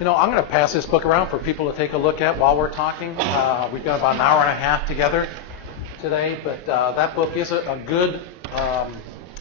You know, I'm going to pass this book around for people to take a look at while we're talking. We've got about an hour and a half together today, but that book is a good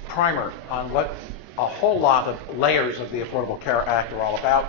primer on what a whole lot of layers of the Affordable Care Act are all about.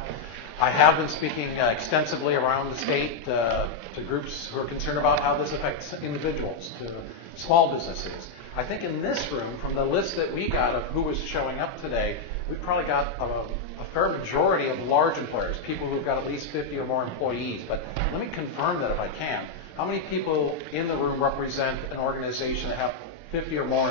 I have been speaking extensively around the state to groups who are concerned about how this affects individuals, to small businesses. I think in this room, from the list that we got of who was showing up today, we probably got a fair majority of large employers, people who've got at least 50 or more employees. But let me confirm that if I can. How many people in the room represent an organization that have 50 or more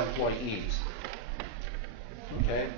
employees? Okay,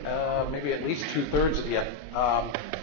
maybe at least 2/3 of you.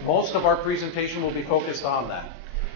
Most of our presentation will be focused on that.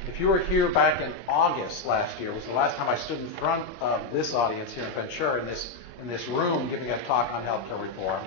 If you were here back in August last year, was the last time I stood in front of this audience here in Ventura, in this room, giving a talk on healthcare reform,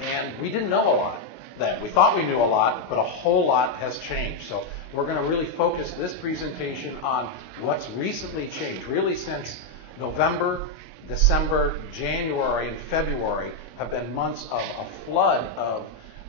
and we didn't know a lot then. We thought we knew a lot, but a whole lot has changed. So we're going to really focus this presentation on what's recently changed. Really since November, December, January, and February have been months of a flood of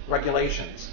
regulations.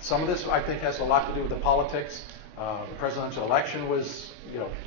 Some of this, I think, has a lot to do with the politics. The presidential election was,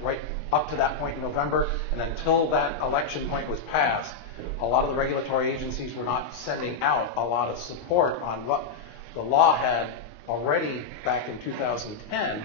right up to that point in November, and until that election point was passed, a lot of the regulatory agencies were not sending out a lot of support on what the law had already back in 2010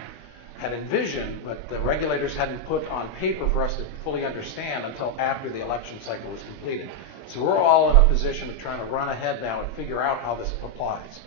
had envisioned, but the regulators hadn't put on paper for us to fully understand until after the election cycle was completed. So we're all in a position of trying to run ahead now and figure out how this applies.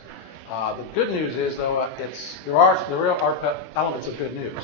The good news is, though, there are elements of good news.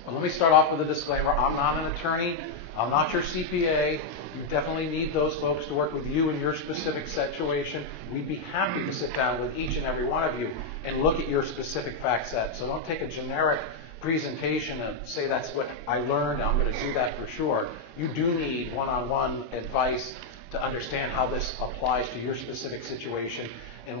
But let me start off with a disclaimer. I'm not an attorney. I'm not your CPA. You definitely need those folks to work with you in your specific situation. We'd be happy to sit down with each and every one of you and look at your specific fact set. So don't take a generic presentation and say that's what I learned, I'm going to do that for sure. You do need one-on-one advice to understand how this applies to your specific situation. And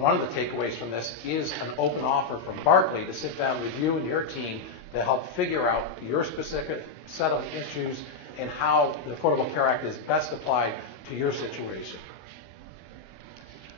one of the takeaways from this is an open offer from Barclay to sit down with you and your team to help figure out your specific set of issues and how the Affordable Care Act is best applied to your situation.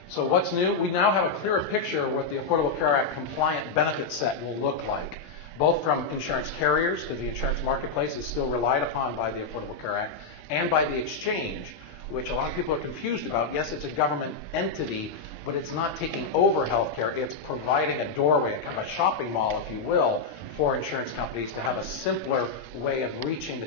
So what's new? We now have a clearer picture of what the Affordable Care Act compliant benefit set will look like, both from insurance carriers, because the insurance marketplace is still relied upon by the Affordable Care Act, and by the exchange, which a lot of people are confused about. Yes, it's a government entity, but it's not taking over healthcare. It's providing a doorway, a kind of a shopping mall, if you will, for insurance companies to have a simpler way of reaching the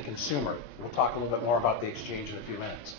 consumer. We'll talk a little bit more about the exchange in a few minutes.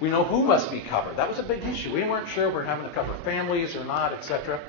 We know who must be covered. That was a big issue. We weren't sure if we're having to cover families or not, etc.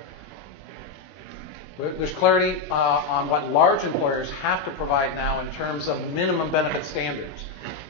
There's clarity on what large employers have to provide now in terms of minimum benefit standards.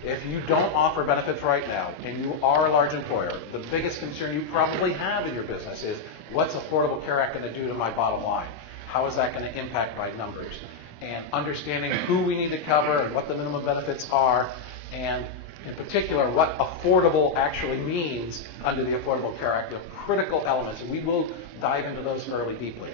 If you don't offer benefits right now, and you are a large employer, the biggest concern you probably have in your business is, what's Affordable Care Act going to do to my bottom line? How is that going to impact my numbers? And understanding who we need to cover and what the minimum benefits are, and in particular, what affordable actually means under the Affordable Care Act are critical elements, and we will dive into those fairly deeply.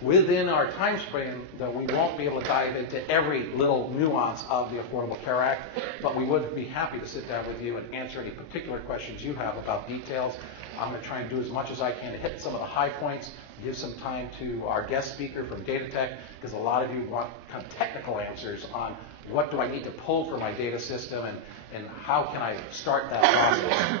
Within our time frame, though, we won't be able to dive into every little nuance of the Affordable Care Act, but we would be happy to sit down with you and answer any particular questions you have about details. I'm going to try and do as much as I can to hit some of the high points, give some time to our guest speaker from Data Tech, because a lot of you want kind of technical answers on what do I need to pull from my data system and how can I start that process.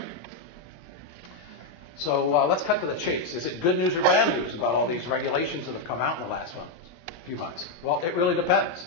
So let's cut to the chase. Is it good news or bad news about all these regulations that have come out in the last few months? Well, it really depends.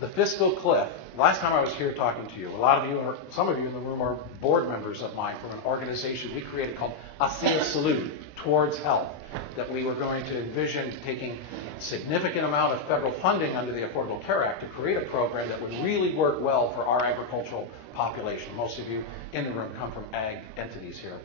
The fiscal cliff. Last time I was here talking to you, a lot of you, or some of you in the room, are board members of mine from an organization we created called ASEA Salud, Towards Health, that we were going to envision taking a significant amount of federal funding under the Affordable Care Act to create a program that would really work well for our agricultural population. Most of you in the room come from ag entities here.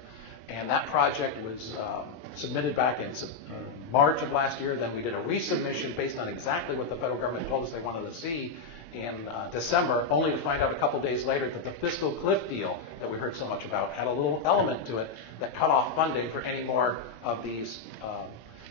And that project was submitted back in March of last year. Then we did a resubmission based on exactly what the federal government told us they wanted to see in December, only to find out a couple days later that the fiscal cliff deal that we heard so much about had a little element to it that cut off funding for any more of these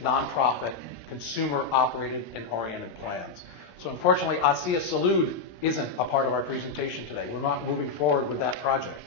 nonprofit, consumer-operated and oriented plans. So unfortunately, ASEA Salud isn't a part of our presentation today. We're not moving forward with that project.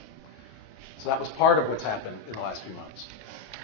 So that was part of what's happened in the last few months.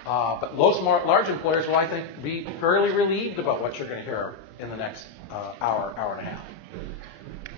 But large employers will, I think, be fairly relieved about what you're going to hear in the next hour and a half.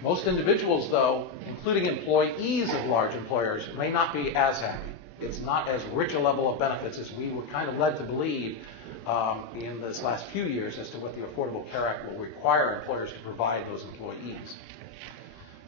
Most individuals, though, including employees of large employers, may not be as happy. It's not as rich a level of benefits as we were kind of led to believe in this last few years as to what the Affordable Care Act will require employers to provide those employees.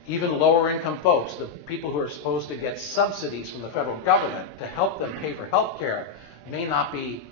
Even lower income folks, the people who are supposed to get subsidies from the federal government to help them pay for health care, may not be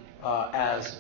as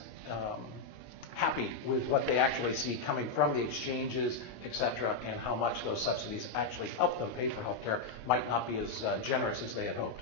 happy with what they actually see coming from the exchanges, etc., and how much those subsidies actually help them pay for health care might not be as generous as they had hoped.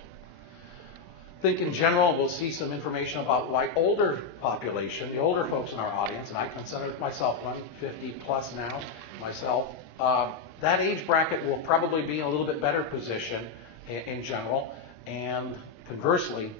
I think in general we'll see some information about why older population, the older folks in our audience, and I consider myself one, 50 plus now, myself, that age bracket will probably be in a little bit better position in general, and conversely,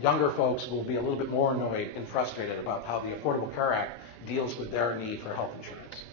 younger folks will be a little bit more annoyed and frustrated about how the Affordable Care Act deals with their need for health insurance.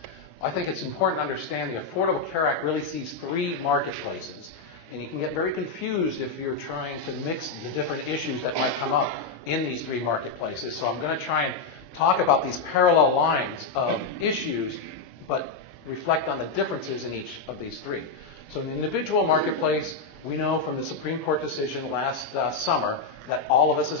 I think it's important to understand the Affordable Care Act really sees three marketplaces, and you can get very confused if you're trying to mix the different issues that might come up in these three marketplaces. So I'm going to try and talk about these parallel lines of issues, but reflect on the differences in each of these three. So in the individual marketplace, we know from the Supreme Court decision last summer that all of us as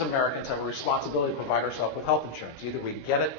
Americans have a responsibility to provide ourselves with health insurance. Either we get it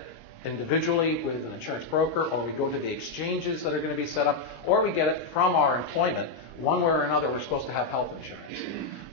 individually with an insurance broker, or we go to the exchanges that are going to be set up, or we get it from our employment. One way or another, we're supposed to have health insurance.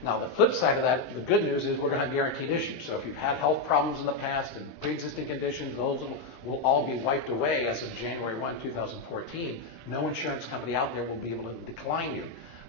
Now, the flip side of that, the good news is we're going to have guaranteed issues. So if you've had health problems in the past and pre-existing conditions, those will all be wiped away as of January 1, 2014. No insurance company out there will be able to decline you.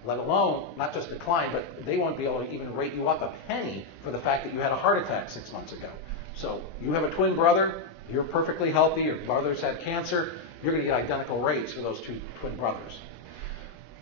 Let alone, not just decline, but they won't be able to even rate you up a penny for the fact that you had a heart attack 6 months ago. So you have a twin brother, you're perfectly healthy, your brother's had cancer, you're going to get identical rates for those two twin brothers.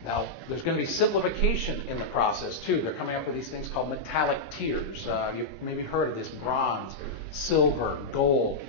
Now, there's going to be simplification in the process, too. They're coming up with these things called metallic tiers. You've maybe heard of this: bronze, silver, gold,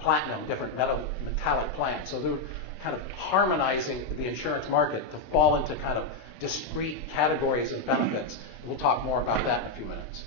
platinum, different metallic plans. So they're kind of harmonizing the insurance market to fall into kind of discrete categories of benefits. We'll talk more about that in a few minutes.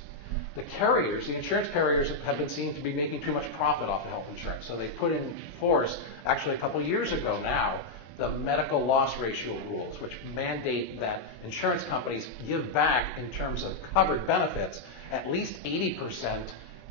The carriers, the insurance carriers, have been seen to be making too much profit off of health insurance. So they put in force, actually a couple years ago now, the medical loss ratio rules, which mandate that insurance companies give back, in terms of covered benefits, at least 80%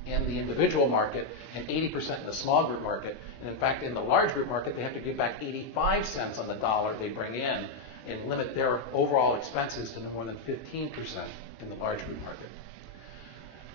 in the individual market and 80% in the small group market. And in fact, in the large group market, they have to give back 85 cents on the dollar they bring in and limit their overall expenses to no more than 15% in the large group market.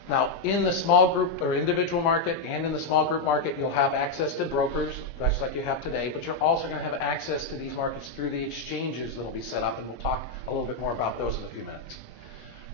Now, in the small group or individual market and in the small group market, you'll have access to brokers, just like you have today, but you're also going to have access to these markets through the exchanges that will be set up, and we'll talk a little bit more about those in a few minutes.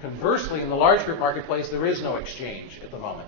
Conversely, in the large group marketplace, there is no exchange at the moment.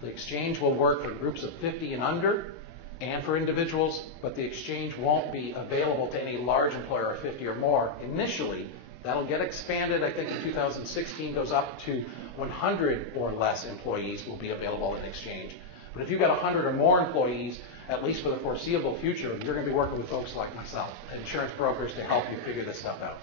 The exchange will work for groups of 50 and under and for individuals, but the exchange won't be available to any large employer of 50 or more initially. That'll get expanded. I think in 2016 goes up to 100 or less employees will be available in exchange. But if you've got 100 or more employees, at least for the foreseeable future, you're going to be working with folks like myself, insurance brokers, to help you figure this stuff out.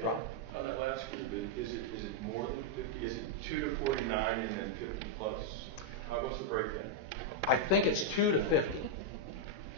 Yeah. On that last group, is it more than 50? Is it 2 to 49 and then 50 plus? What's the breakdown? I think it's 2 to 50.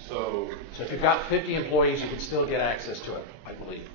So if you've got 50 employees, you can still get access to it, I believe.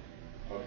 Okay.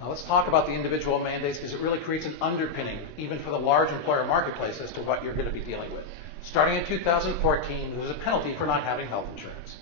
Now let's talk about the individual mandates, because it really creates an underpinning, even for the large employer marketplace, as to what you're going to be dealing with. Starting in 2014, there's a penalty for not having health insurance.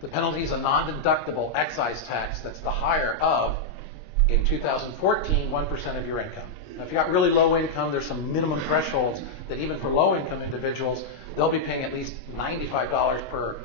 The penalty is a non-deductible excise tax that's the higher of, in 2014, 1% of your income. Now, if you've got really low income, there's some minimum thresholds that even for low income individuals, they'll be paying at least $95 per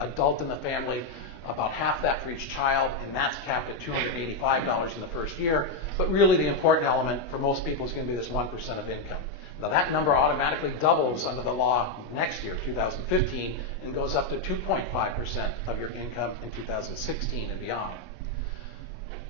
adult in the family, about half that for each child, and that's capped at $285 in the first year. But really the important element for most people is going to be this 1% of income. Now that number automatically doubles under the law next year, 2015, and goes up to 2.5% of your income in 2016 and beyond.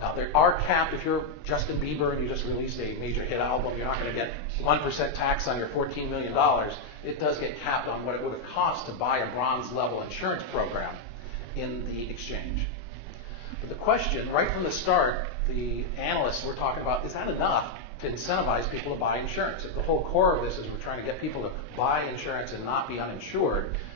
Now there are capped, if you're Justin Bieber and you just released a major hit album, you're not going to get 1% tax on your $14 million. It does get capped on what it would have cost to buy a bronze level insurance program in the exchange. But the question, right from the start, the analysts were talking about, is that enough to incentivize people to buy insurance? If the whole core of this is we're trying to get people to buy insurance and not be uninsured,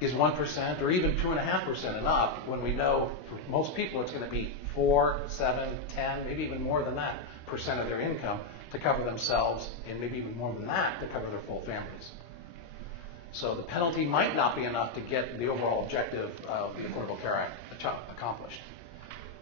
is 1% or even 2.5% enough when we know for most people it's going to be 4, 7, 10, maybe even more than that % of their income to cover themselves, and maybe even more than that to cover their full families. So the penalty might not be enough to get the overall objective of the Affordable Care Act accomplished.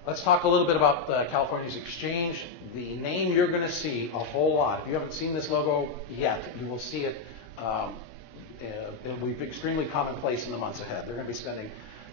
Let's talk a little bit about California's exchange. The name you're going to see a whole lot. If you haven't seen this logo yet, you will see it. It'll be extremely commonplace in the months ahead. They're going to be spending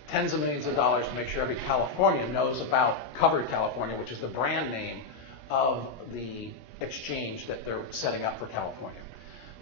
tens of millions of dollars to make sure every Californian knows about Covered California, which is the brand name of the exchange that they're setting up for California.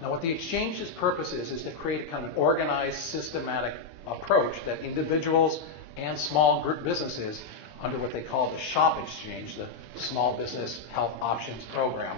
Now, what the exchange's purpose is to create kind of an organized, systematic approach that individuals and small group businesses under what they call the SHOP exchange, the Small Business Health Options Program,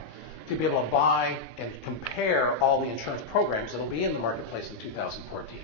to be able to buy and compare all the insurance programs that will be in the marketplace in 2014.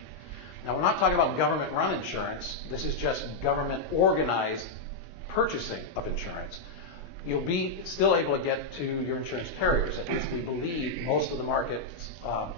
Now, we're not talking about government-run insurance. This is just government-organized purchasing of insurance. You'll be still able to get to your insurance carriers. At least we believe most of the market's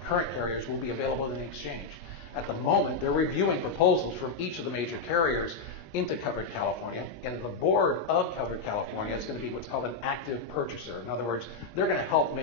current carriers will be available in the exchange. At the moment, they're reviewing proposals from each of the major carriers into Covered California, and the board of Covered California is going to be what's called an active purchaser. In other words, they're going to help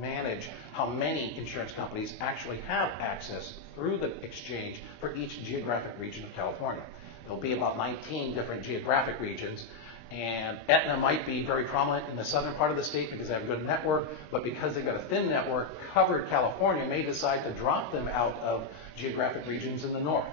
manage how many insurance companies actually have access through the exchange for each geographic region of California. There'll be about 19 different geographic regions, and Aetna might be very prominent in the southern part of the state because they have a good network, but because they've got a thin network, Covered California may decide to drop them out of geographic regions in the north.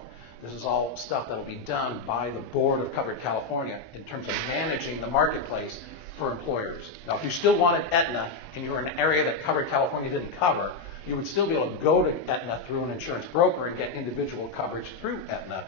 This is all stuff that will be done by the board of Covered California in terms of managing the marketplace for employers. Now, if you still wanted Aetna and you were in an area that Covered California didn't cover, you would still be able to go to Aetna through an insurance broker and get individual coverage through Aetna.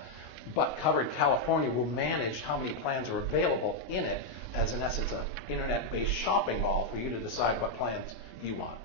But Covered California will manage how many plans are available in it as, in essence, an internet-based shopping mall for you to decide what plans you want.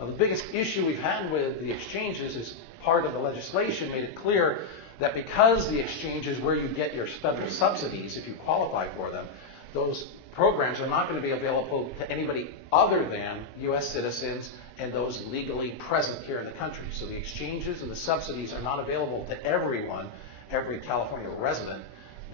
Now, the biggest issue we've had with the exchanges is part of the legislation made it clear that because the exchange is where you get your federal subsidies, if you qualify for them, those programs are not going to be available to anybody other than U.S. citizens and those legally present here in the country. So the exchanges and the subsidies are not available to everyone, every California resident.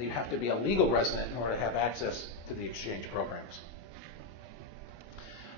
You have to be a legal resident in order to have access to the exchange programs.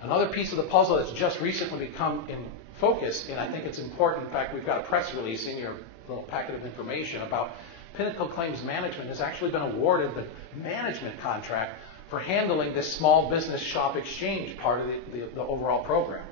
Another piece of the puzzle that's just recently become in focus, and I think it's important, in fact, we've got a press release in your little packet of information about Pinnacle Claims Management has actually been awarded the management contract for handling this small business shop exchange part of the overall program.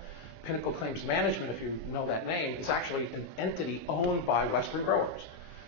Pinnacle Claims Management, if you know that name, is actually an entity owned by Western Growers.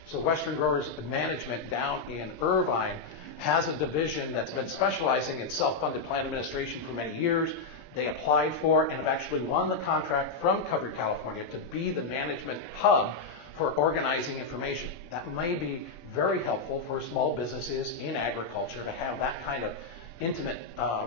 So Western Growers Management down in Irvine has a division that's been specializing in self-funded plan administration for many years. They applied for and have actually won the contract from Covered California to be the management hub for organizing information. That may be very helpful for small businesses in agriculture to have that kind of intimate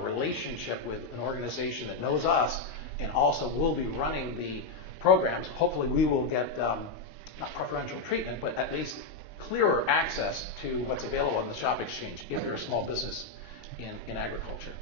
relationship with an organization that knows us and also will be running the programs. Hopefully we will get not preferential treatment, but at least clearer access to what's available on the shop exchange if you're a small business in agriculture.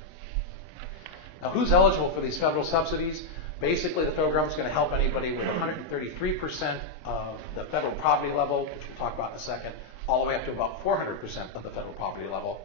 Now, who's eligible for these federal subsidies? Basically, the federal government's going to help anybody with 133% of the federal poverty level, which we'll talk about in a second, all the way up to about 400% of the federal poverty level.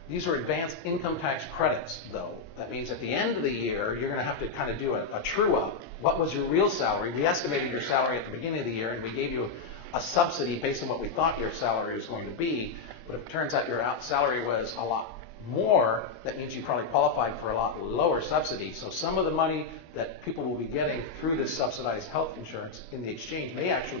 These are advanced income tax credits, though. That means at the end of the year, you're going to have to kind of do a true-up. What was your real salary? We estimated your salary at the beginning of the year, and we gave you a subsidy based on what we thought your salary was going to be. But it turns out your salary was a lot more. That means you probably qualified for a lot lower subsidy. So some of the money that people will be getting through this subsidized health insurance in the exchange may actually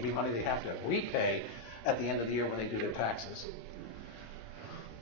be money they have to repay at the end of the year when they do their taxes.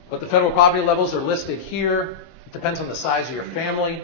But the federal poverty levels are listed here. It depends on the size of your family.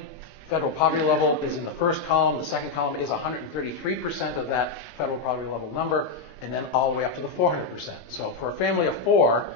Federal poverty level is in the first column. The second column is 133% of that federal poverty level number, and then all the way up to the 400%. So for a family of 4,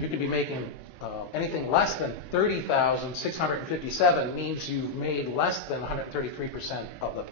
you could be making anything less than $30,657 means you've made less than 133% of the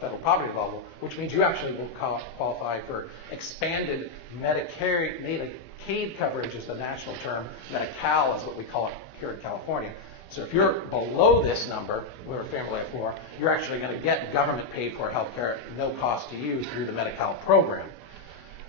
federal poverty level, which means you actually will qualify for expanded Medicaid coverage is the national term. Medi-Cal is what we call it here in California. So if you're below this number, we're a family of four, you're actually going to get government paid for health care, no cost to you through the Medi-Cal program.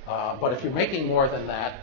But if you're making more than that,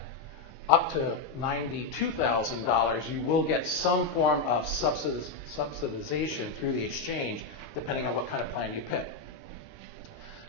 up to $92,000, you will get some form of subsidization through the exchange, depending on what kind of plan you pick.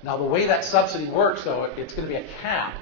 Now, the way that subsidy works, though, it's going to be a cap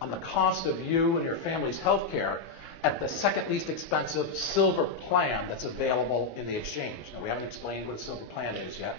on the cost of you and your family's health care at the second least expensive silver plan that's available in the exchange. Now, we haven't explained what a silver plan is yet,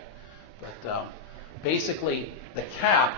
but basically the cap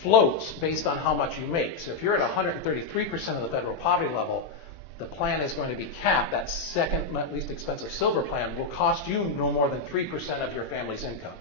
floats based on how much you make. So if you're at 133% of the federal poverty level, the plan is going to be capped. That second least expensive silver plan will cost you no more than 3% of your family's income.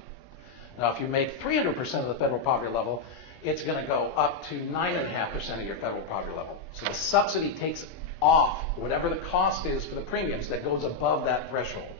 Now, if you make 300% of the federal poverty level, it's going to go up to 9.5% of your federal poverty level. So the subsidy takes off whatever the cost is for the premiums that goes above that threshold.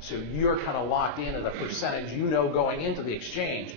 So you're kind of locked in at a percentage you know going into the exchange.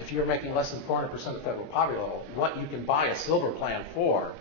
If you're making less than 400% of federal poverty level, what you can buy a silver plan for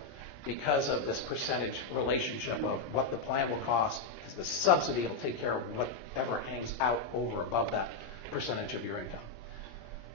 because of this percentage relationship of what the plan will cost, because the subsidy will take care of whatever hangs out over above that percentage of your income.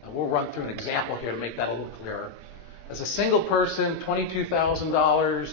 Now, we'll run through an example here to make that a little clearer. As a single person, $22,000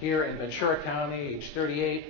here in Ventura County, age 38,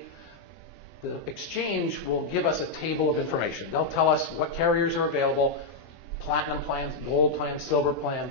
the exchange will give us a table of information. They'll tell us what carriers are available, platinum plans, gold plans, silver plan,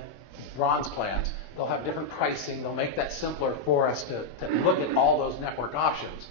bronze plans. They'll have different pricing. They'll make that simpler for us to look at all those network options.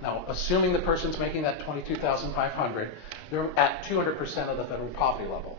Now, assuming the person's making that $22,500, they're at 200% of the federal poverty level.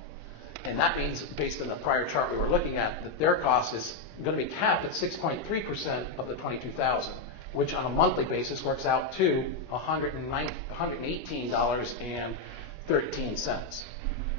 And that means, based on the prior chart we were looking at, that their cost is going to be capped at 6.3% of the $22,000, which on a monthly basis works out to $118.13.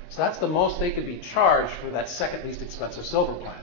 So that's the most they could be charged for that second least expensive silver plan.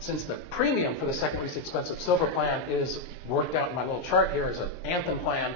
Since the premium for the second least expensive silver plan is worked out in my little chart here as an Anthem plan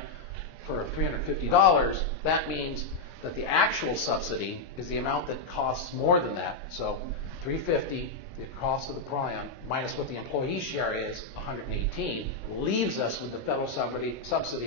for $350, that means that the actual subsidy is the amount that costs more than that. So $350, the cost of the plan, minus what the employee share is, $118, leaves us with the federal subsidy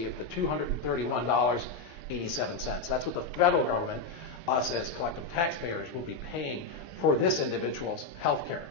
of the $231.87. That's what the federal government, us as collective taxpayers, will be paying for this individual's health care.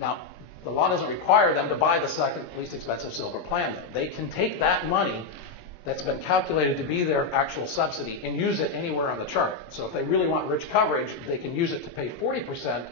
Now, the law doesn't require them to buy the second least expensive silver plan. They can take that money that's been calculated to be their actual subsidy and use it anywhere on the chart. So if they really want rich coverage, they can use it to pay 40%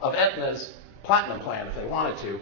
of Aetna's platinum plan if they wanted to.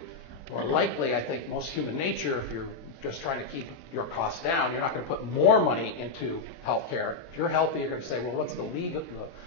Or likely, I think, most human nature, if you're just trying to keep your costs down, you're not going to put more money into health care. If you're healthy, you're going to say, well, what's the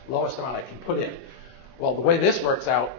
lowest amount I can put in? Well, the way this works out,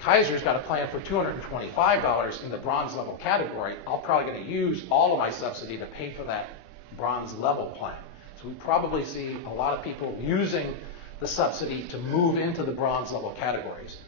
Kaiser's got a plan for $225 in the bronze level category. I'm probably going to use all of my subsidy to pay for that bronze level plan. So we probably see a lot of people using the subsidy to move into the bronze level categories.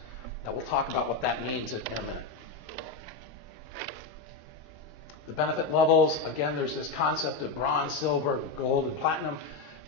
Now we'll talk about what that means in a minute. The benefit levels, again, there's this concept of bronze, silver, gold, and platinum.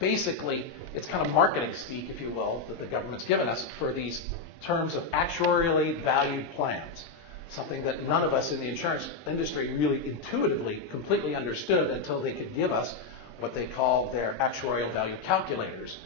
Basically, it's kind of marketing speak, if you will, that the government's given us for these terms of actuarially valued plans, something that none of us in the insurance industry really intuitively completely understood until they could give us what they call their actuarial value calculators.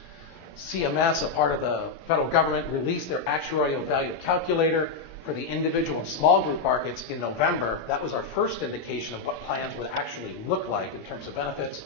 CMS, a part of the federal government, released their actuarial value calculator for the individual and small group markets in November. That was our first indication of what plans would actually look like in terms of benefits.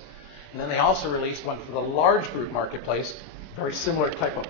And then they also released one for the large group marketplace, very similar type of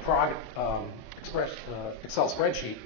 Excel spreadsheet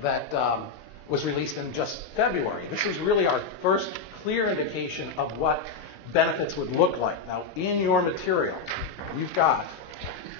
that was released in just February. This is really our first clear indication of what benefits would look like. Now, in your material, you've got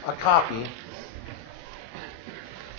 a copy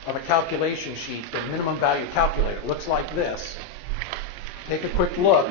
of a calculation sheet, the minimum value calculator. It looks like this. Take a quick look.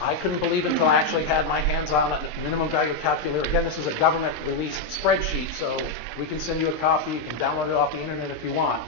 I couldn't believe it until I actually had my hands on a minimum value calculator. Again, this is a government-released spreadsheet, so we can send you a copy. You can download it off the internet if you want.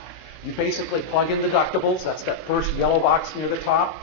You basically plug in deductibles. That's that first yellow box near the top.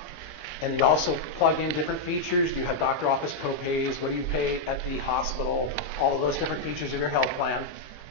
And you also plug in different features. You have doctor office copays, what do you pay at the hospital, all of those different features of your health plan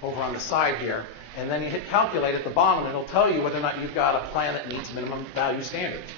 over on the side here. And then you hit calculate at the bottom, and it'll tell you whether or not you've got a plan that meets minimum value standards.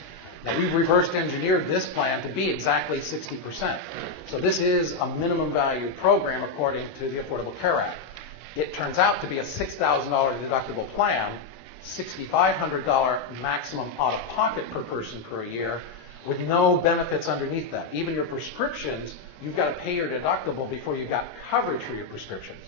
Now, we've reversed engineered this plan to be exactly 60%. So this is a minimum value program according to the Affordable Care Act. It turns out to be a $6,000 deductible plan, $6,500 maximum out-of-pocket per person per year, with no benefits underneath that. Even your prescriptions, you've got to pay your deductible before you've got coverage for your prescriptions.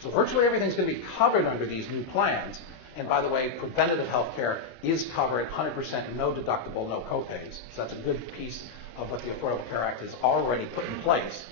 So virtually everything's going to be covered under these new plans. And by the way, preventative health care is covered 100%, no deductible, no copays. So that's a good piece of what the Affordable Care Act has already put in place.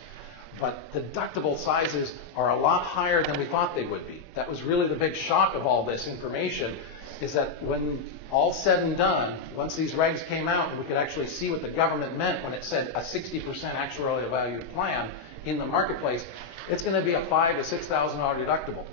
But deductible sizes are a lot higher than we thought they would be. That was really the big shock of all this information, is that when all said and done, once these regs came out and we could actually see what the government meant when it said a 60% actuarially valued plan in the marketplace, it's going to be a $5,000 to $6,000 deductible.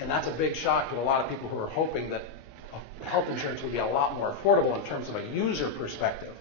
And that's a big shock to a lot of people who are hoping that health insurance would be a lot more affordable in terms of a user perspective.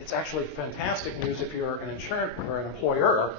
It's actually fantastic news if you're an insurance or an employer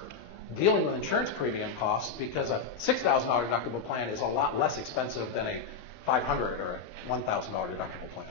dealing with insurance premium costs, because a $6,000 deductible plan is a lot less expensive than a $500 or a $1,000 deductible plan.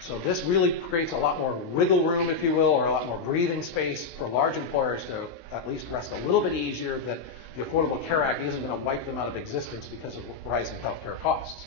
So this really creates a lot more wiggle room, if you will, or a lot more breathing space for large employers to at least rest a little bit easier that the Affordable Care Act isn't going to wipe them out of existence because of rising healthcare costs.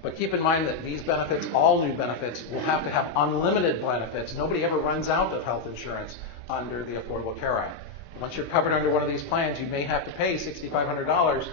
But keep in mind that these benefits, all new benefits, will have to have unlimited benefits. Nobody ever runs out of health insurance under the Affordable Care Act. Once you're covered under one of these plans, you may have to pay $6,500,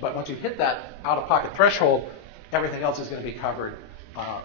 but once you hit that out-of-pocket threshold, everything else is going to be covered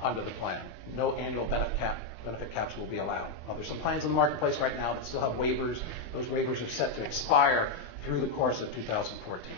under the plan. No annual benefit caps will be allowed. Now, there's some plans in the marketplace right now that still have waivers. Those waivers are set to expire through the course of 2014.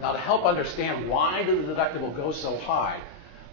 Now, to help understand why did the deductible go so high,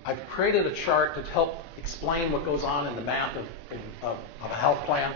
I've created a chart to help explain what goes on in the math of a health plan.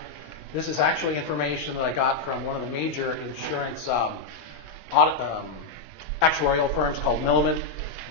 This is actually information that I got from one of the major insurance actuarial firms called McClements.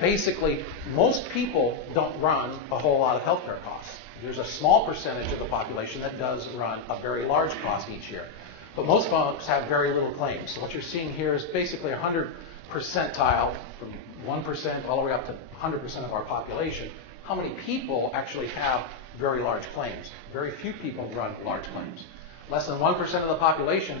Basically, most people don't run a whole lot of healthcare costs. There's a small percentage of the population that does run a very large cost each year. But most folks have very little claims. So what you're seeing here is basically 100 percentile from 1% all the way up to 100% of our population. How many people actually have very large claims? Very few people run large claims. Less than 1% of the population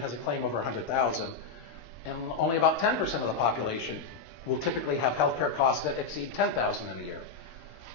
has a claim over 100,000, and only about 10% of the population will typically have healthcare costs that exceed $10,000 in a year.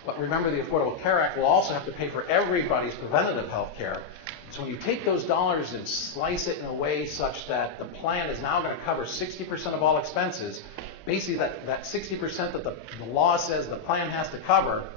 But remember, the Affordable Care Act will also have to pay for everybody's preventative health care. So when you take those dollars and slice it in a way such that the plan is now going to cover 60% of all expenses, basically that 60% that the law says the plan has to cover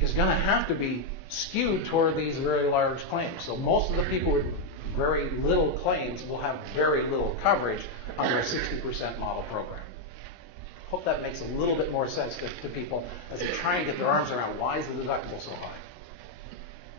is going to have to be skewed toward these very large claims. So most of the people with very little claims will have very little coverage under a 60% model program. Hope that makes a little bit more sense to people as they try and get their arms around why is the deductible so high.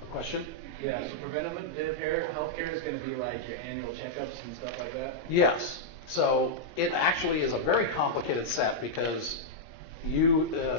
A question? Yeah, so preventative health care is going to be like your annual checkups and stuff like that? Yes. So it actually is a very complicated set because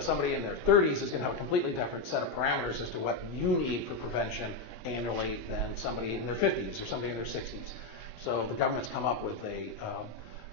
somebody in their 30s is going to have a completely different set of parameters as to what you need for prevention annually than somebody in their 50s or somebody in their 60s. So the government's come up with a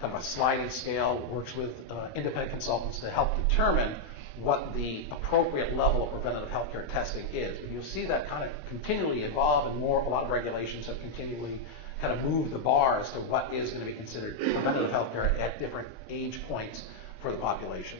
kind of a sliding scale, works with independent consultants to help determine what the appropriate level of preventative healthcare testing is. And you'll see that kind of continually evolve, and a lot of regulations have continually kind of moved the bar as to what is going to be considered preventative healthcare at different age points for the population.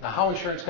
Now, how will insurance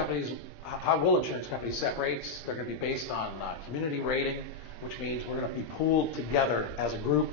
companies set rates? They're going to be based on community rating, which means we're going to be pooled together as a group.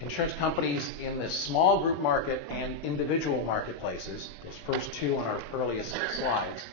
Insurance companies in this small group market and individual marketplaces, those first two on our earliest slides,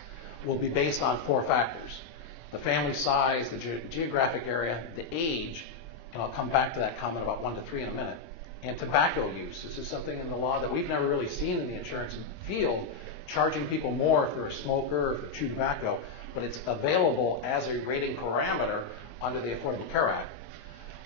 will be based on 4 factors. The family size, the geographic area, the age, and I'll come back to that comment about 1 to 3 in a minute, and tobacco use. This is something in the law that we've never really seen in the insurance field, charging people more if they're a smoker or if they chew tobacco, but it's available as a rating parameter under the Affordable Care Act.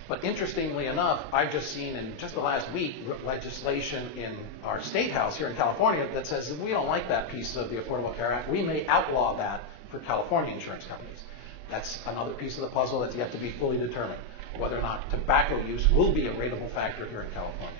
But interestingly enough, I've just seen in just the last week legislation in our state house here in California that says if we don't like that piece of the Affordable Care Act, we may outlaw that for California insurance companies. That's another piece of the puzzle that's yet to be fully determined, whether or not tobacco use will be a rateable factor here in California.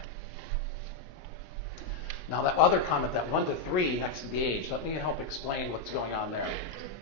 Now that other comment, that 1 to 3 next to the age, let me help explain what's going on there.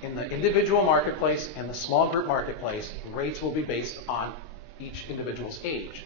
In the individual marketplace and the small group marketplace, rates will be based on each individual's age.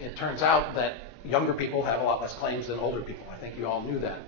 It turns out that younger people have a lot less claims than older people. I think you all knew that.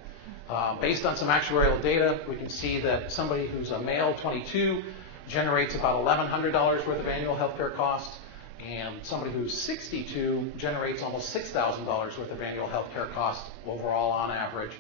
Based on some actuarial data, we can see that somebody who's a male, 22, generates about $1,100 worth of annual health care costs, and somebody who's 62 generates almost $6,000 worth of annual health care costs overall on average.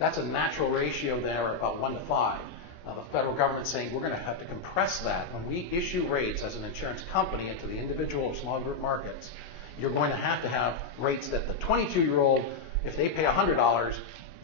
That's a natural ratio there, about 1 to 5. Now the federal government's saying we're going to have to compress that. When we issue rates as an insurance company into the individual or small group markets, you're going to have rates that the 22-year-old, if they pay $100,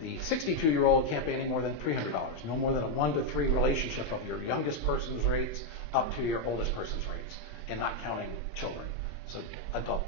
the 62-year-old can't pay any more than $300. No more than a 1 to 3 relationship of your youngest person's rates up to your oldest person's rates, and not counting children, so adult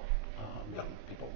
young people.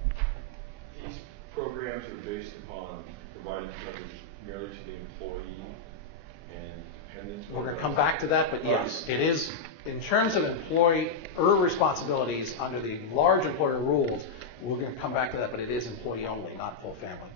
These programs are based upon providing coverage merely to the employee and dependents. We're going to come back to that, but yes, it is, in terms of employer responsibilities under the large employer rules, we're going to come back to that, but it is employee only, not full family.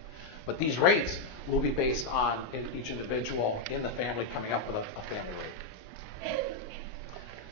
But these rates will be based on each individual in the family coming up with a family rate.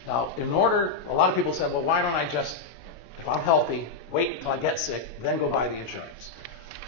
Now, a lot of people said, well, why don't I just, if I'm healthy, wait until I get sick, then go buy the insurance?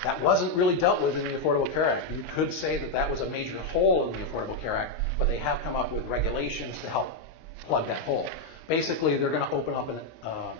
That wasn't really dealt with in the Affordable Care Act. You could say that that was a major hole in the Affordable Care Act, but they have come up with regulations to help plug that hole. Basically, they're going to open up,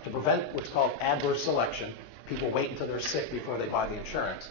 to prevent what's called adverse selection. People wait until they're sick before they buy the insurance.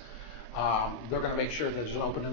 They're going to make sure there's an open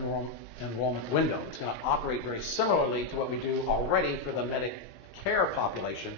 enrollment window. It's going to operate very similarly to what we do already for the Medicare population.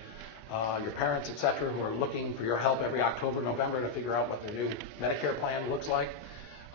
Your parents, et cetera, who are looking for your help every October, November to figure out what their new Medicare plan looks like.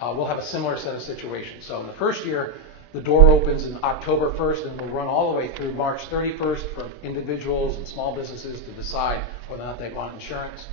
We'll have a similar set of situations. So in the first year, the door opens in October 1st and will run all the way through March 31st for individuals and small businesses to decide whether or not they want insurance.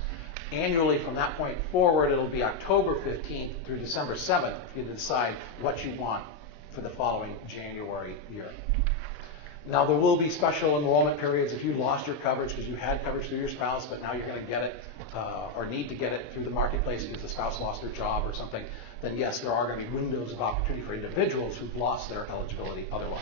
Annually, from that point forward, it'll be October 15th through December 7th for you to decide what you want for the following January year. Now, there will be special enrollment periods if you lost your coverage because you had coverage through your spouse, but now you're going to get it or need to get it through the marketplace because the spouse lost their job or something. Then yes, there are going to be windows of opportunity for individuals who've lost their eligibility otherwise.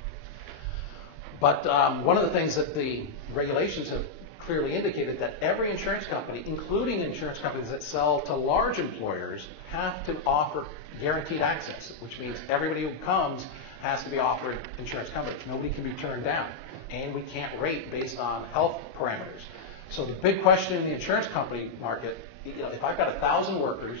But one of the things that the regulations have clearly indicated that every insurance company, including insurance companies that sell to large employers, have to offer guaranteed access, which means everybody who comes has to be offered insurance coverage. Nobody can be turned down, and we can't rate based on health parameters. So the big question in the insurance company market, if I've got 1,000 workers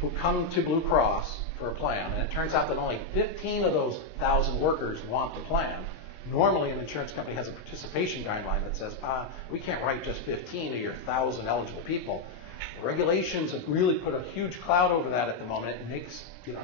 who come to Blue Cross for a plan, and it turns out that only 15 of those 1,000 workers want the plan, normally an insurance company has a participation guideline that says, we can't write just 15 of your 1,000 eligible people. The regulations have really put a huge cloud over that at the moment. It makes, a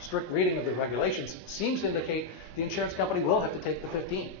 strict reading of the regulations seems to indicate the insurance company will have to take the 15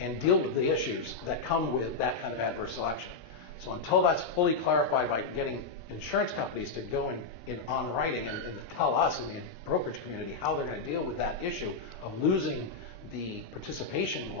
and deal with the issues that come with that kind of adverse selection. So until that's fully clarified by getting insurance companies to go in on writing and tell us in the brokerage community how they're going to deal with that issue of losing the participation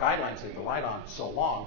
guidelines they've relied on so long,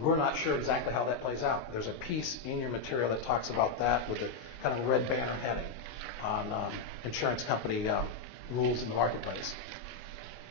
we're not sure exactly how that plays out. There's a piece in your material that talks about that with a kind of red banner heading on insurance company rules in the marketplace.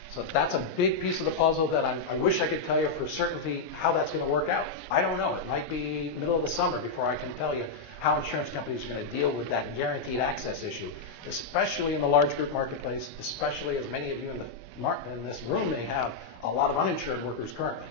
So that's a big piece of the puzzle that I wish I could tell you for certainty how that's going to work out. I don't know. It might be middle of the summer before I can tell you how insurance companies are going to deal with that guaranteed access issue, especially in the large group marketplace, especially as many of you in this room may have a lot of uninsured workers currently.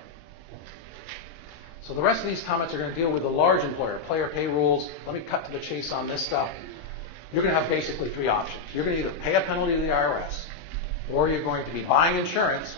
So the rest of these comments are going to deal with the large employer, player pay rules. Let me cut to the chase on this stuff. You're going to have basically three options. You're going to either pay a penalty to the IRS, or you're going to be buying insurance,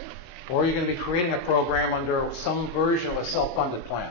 or you're going to be creating a program under some version of a self-funded plan.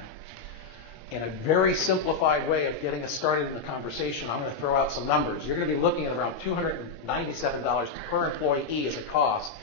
In a very simplified way of getting us started in the conversation, I'm going to throw out some numbers. You're going to be looking at around $297 per employee as a cost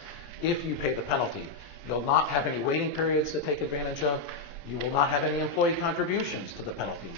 if you pay the penalty. You'll not have any waiting periods to take advantage of. You will not have any employee contributions to the penalty.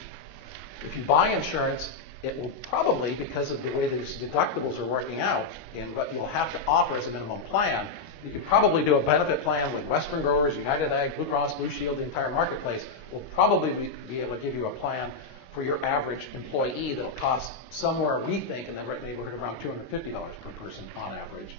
If you buy insurance, it will probably, because of the way these deductibles are working out and what you'll have to offer as a minimum plan, You could probably do a benefit plan with Western Growers, United Ag, Blue Cross, Blue Shield, the entire marketplace will probably be able to give you a plan for your average employee that'll cost somewhere, we think, in the neighborhood around $250 per person on average.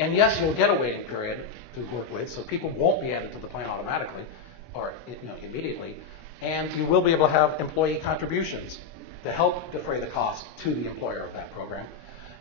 And yes, you'll get a waiting period to work with, so people won't be added to the plan automatically or immediately. And you will be able to have employee contributions to help defray the cost to the employer of that program.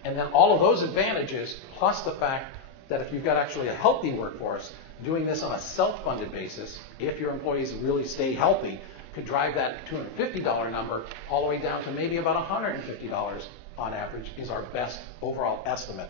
And then all of those advantages, plus the fact that if you've got actually a healthy workforce, doing this on a self-funded basis, if your employees really stay healthy, could drive that $250 number all the way down to maybe about $150 on average is our best overall estimate.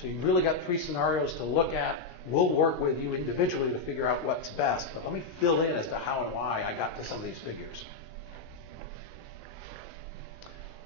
So you've really got 3 scenarios to look at. We'll work with you individually to figure out what's best, but let me fill in as to how and why I got to some of these figures.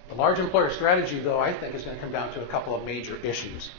The large employer strategy, though, I think is going to come down to a couple of major issues.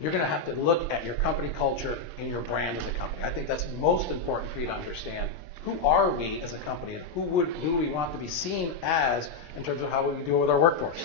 You're going to have to look at your company culture and your brand as a company. I think that's most important for you to understand. Who are we as a company, and who we want to be seen as in terms of how we deal with our workforce?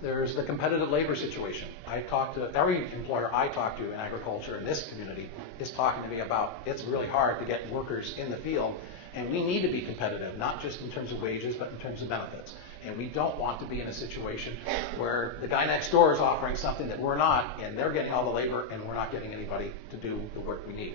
There's the competitive labor situation. I talk to every employer I talk to in agriculture in this community is talking to me about it's really hard to get workers in the field, and we need to be competitive, not just in terms of wages, but in terms of benefits. And we don't want to be in a situation where the guy next door is offering something that we're not, and they're getting all the labor, and we're not getting anybody to do the work we need.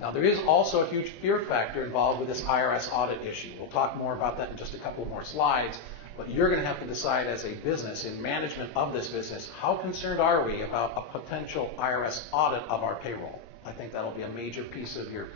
Now, there is also a huge fear factor involved with this IRS audit issue. We'll talk more about that in just a couple more slides, but you're going to have to decide as a business, in management of this business, how concerned are we about a potential IRS audit of our payroll? I think that'll be a major piece of your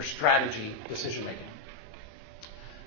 strategy decision making.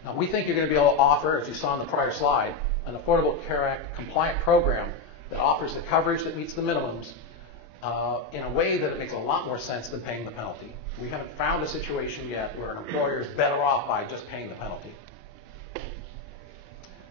Now, we think you're going to be able to offer, as you saw in the prior slide, an Affordable Care Act compliant program that offers the coverage that meets the minimums in a way that it makes a lot more sense than paying the penalty. We haven't found a situation yet where an employer is better off by just paying the penalty.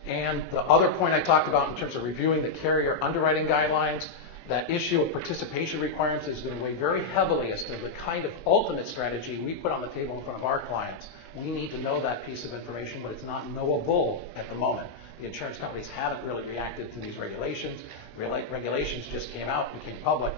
And the other point I talked about in terms of reviewing the carrier underwriting guidelines, that issue of participation requirements is going to weigh very heavily as to the kind of ultimate strategy we put on the table in front of our clients. We need to know that piece of information, but it's not knowable at the moment. The insurance companies haven't really reacted to these regulations. Regulations just came out, became public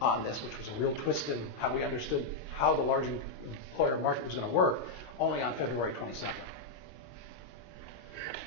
on this, which was a real twist in how we understood how the large employer market was going to work, only on February 22nd.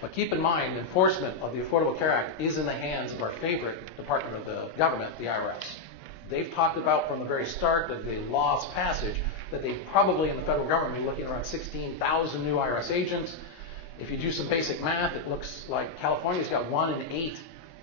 But keep in mind, enforcement of the Affordable Care Act is in the hands of our favorite department of the government, the IRS. They've talked about from the very start of the law's passage that they probably in the federal government be looking around 16,000 new IRS agents. If you do some basic math, it looks like California's got 1 in 8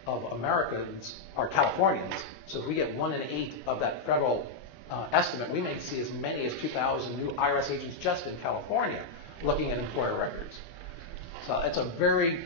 of Americans are Californians. So if we get 1 in 8 of that federal estimate, we may see as many as 2,000 new IRS agents just in California looking at employer records. So it's a very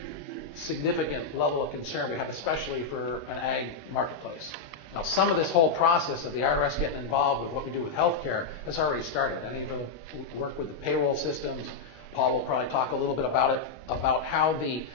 significant level of concern we have, especially for an ag marketplace. Now, some of this whole process of the IRS getting involved with what we do with healthcare has already started. I mean, for the work with the payroll systems, Paul will probably talk a little bit about it, about how the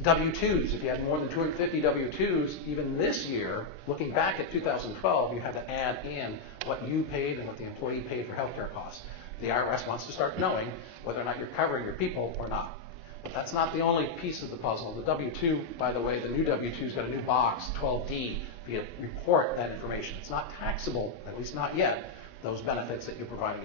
W-2s, if you had more than 250 W-2s, even this year, looking back at 2012, you had to add in what you paid and what the employee paid for healthcare costs. The IRS wants to start knowing whether or not you're covering your people or not. But that's not the only piece of the puzzle. The W-2, by the way, the new W-2's got a new box, 12D, for you to report that information. It's not taxable, at least not yet, those benefits that you're providing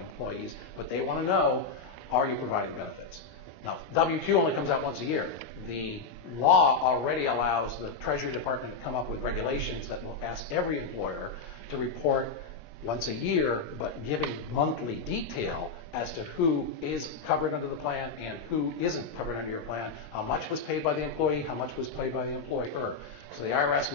employees, but they want to know, are you providing benefits? Now, W-2 only comes out once a year. The law already allows the Treasury Department to come up with regulations that will ask every employer to report once a year, but giving monthly detail as to who is covered under the plan and who isn't covered under your plan, how much was paid by the employee, how much was paid by the employer. So the IRS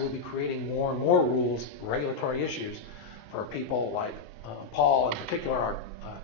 will be creating more and more rules, regulatory issues for people like Paul, in particular, our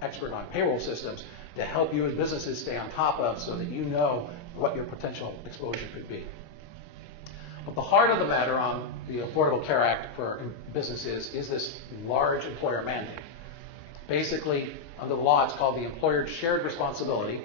expert on payroll systems, to help you as businesses stay on top of so that you know what your potential exposure could be. But the heart of the matter on the Affordable Care Act for businesses is this large employer mandate. Basically, under the law, it's called the Employer Shared Responsibility.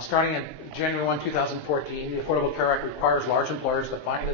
Starting in January 1, 2014, the Affordable Care Act requires large employers to find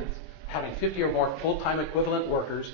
having 50 or more full-time equivalent workers.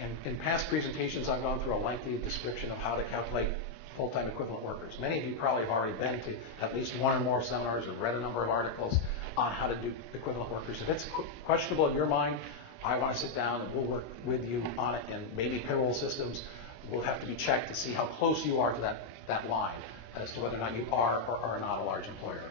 And in past presentations, I've gone through a lengthy description of how to calculate full-time equivalent workers. Many of you probably have already been to at least one or more seminars or read a number of articles on how to do equivalent workers. If it's questionable in your mind, I want to sit down and we'll work with you on it, and maybe payroll systems will have to be checked to see how close you are to that line as to whether or not you are or are not a large employer.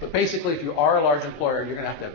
But basically, if you are a large employer, you're going to have to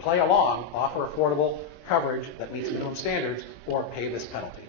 play along, offer affordable coverage that meets minimum standards, or pay this penalty.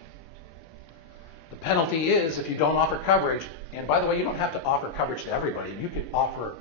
The penalty is if you don't offer coverage, and by the way, you don't have to offer coverage to everybody. You could offer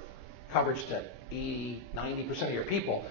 coverage to 80, 90% of your people.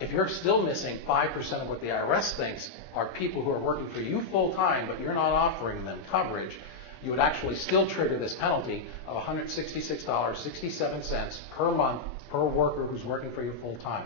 If you're still missing 5% of what the IRS thinks are people who are working for you full time, but you're not offering them coverage, you would actually still trigger this penalty of $166.67 per month per worker who's working for you full time.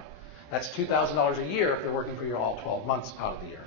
That's $2,000 a year if they're working for you all 12 months out of the year.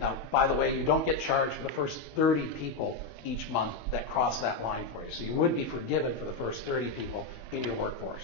Now, by the way, you don't get charged for the first 30 people each month that cross that line for you. So you would be forgiven for the first 30 people in your workforce.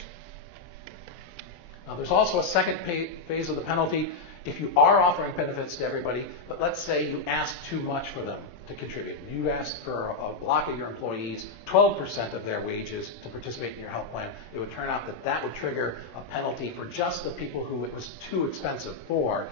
Now, there's also a second phase of the penalty if you are offering benefits to everybody, but let's say you ask too much for them to contribute. You ask for a block of your employees 12% of their wages to participate in your health plan. It would turn out that that would trigger a penalty for just the people who it was too expensive for.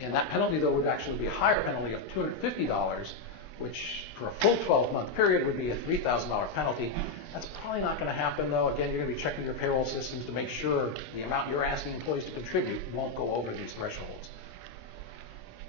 And that penalty, though, would actually be a higher penalty of $250, which for a full 12-month period would be a $3,000 penalty. That's probably not going to happen, though. Again, you're going to be checking your payroll systems to make sure the amount you're asking employees to contribute won't go over these thresholds.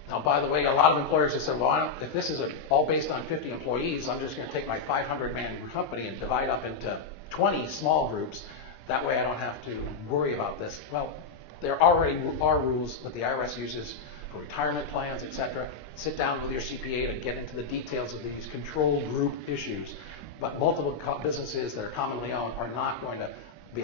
Now, by the way, a lot of employers have said, well, if this is all based on 50 employees, I'm just going to take my 500-man company and divide up into 20 small groups. That way I don't have to worry about this. Well, there already are rules that the IRS uses for retirement plans, etc. Sit down with your CPA to get into the details of these control group issues. But multiple businesses that are commonly owned are not going to be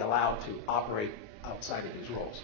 allowed to operate outside of these rules.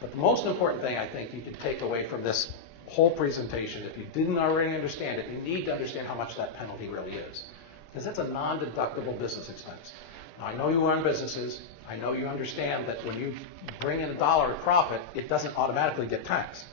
But the most important thing I think you can take away from this whole presentation, if you didn't already understand it, you need to understand how much that penalty really is. Because that's a non-deductible business expense. Now, I know you run businesses. I know you understand that when you bring in $1 of profit, it doesn't automatically get taxed.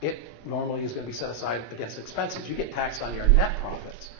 It normally is going to be set aside against expenses. You get taxed on your net profits.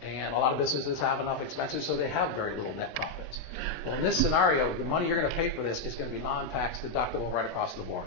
And a lot of businesses have enough expenses, so they have very little net profits. Well, in this scenario, the money you're going to pay for this is going to be non-tax deductible right across the board.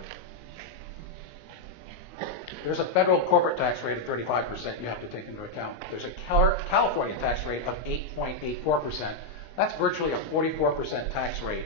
There's a federal corporate tax rate of 35% you have to take into account. There's a California tax rate of 8.84%. That's virtually a 44% tax rate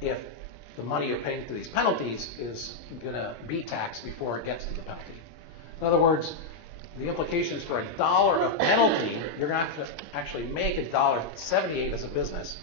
if the money you're paying to these penalties is going to be taxed before it gets to the penalty. In other words, the implications for $1 of penalty, you're going to have to actually make $1.78 as a business.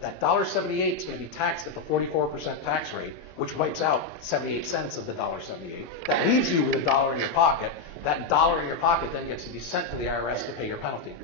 That $1.78 is going to be taxed at the 44% tax rate, which wipes out 78 cents of the $1.78. That leaves you with $1 in your pocket. That $1 in your pocket then gets to be sent to the IRS to pay your penalty.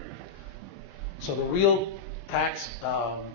So the real tax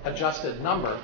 adjusted number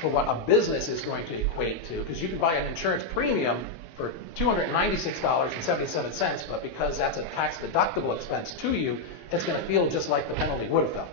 for what a business is going to equate to, because you can buy an insurance premium for $296.77, but because that's a tax deductible expense to you, it's going to feel just like the penalty would have felt.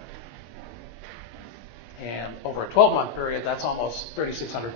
And over a 12-month period, that's almost $3,600.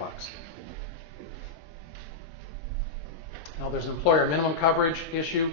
Now, there's an employer minimum coverage issue.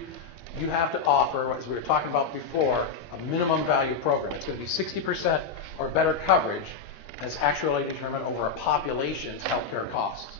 You have to offer, as we were talking about before, a minimum value program. It's going to be 60% or better coverage as actually determined over a population's healthcare costs.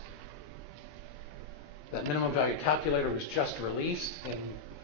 That minimum value calculator was just released in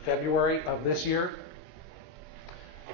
February of this year.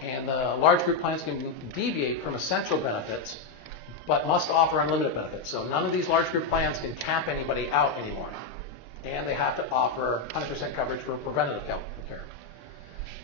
And large group plans can deviate from essential benefits, but must offer unlimited benefits. So none of these large group plans can cap anybody out anymore. And they have to offer 100% coverage for preventative health care.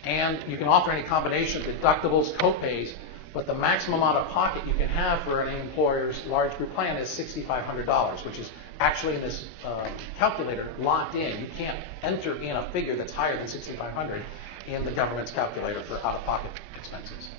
And you can offer any combination of deductibles, co-pays, but the maximum amount of pocket you can have for an employer's large group plan is $6,500, which is actually in this calculator locked in. You can't enter in a figure that's higher than $6,500 in the government's calculator for out-of-pocket expenses.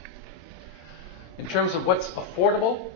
In terms of what's affordable,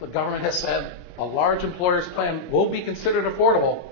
the government has said a large employer's plan will be considered affordable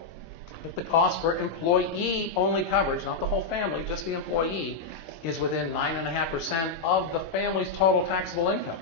if the cost for employee-only coverage, not the whole family, just the employee, is within 9.5% of the family's total taxable income.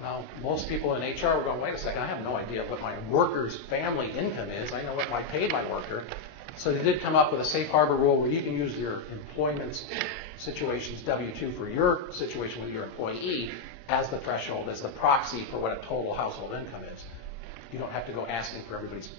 Now, most people in HR are going, wait a second, I have no idea what my worker's family income is. I know what I paid my worker. So they did come up with a safe harbor rule where you can use your employment situation's W-2 for your situation with your employee as the threshold, as the proxy for what a total household income is. You don't have to go asking for everybody's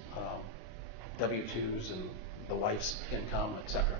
W-2s and the wife's income, etc.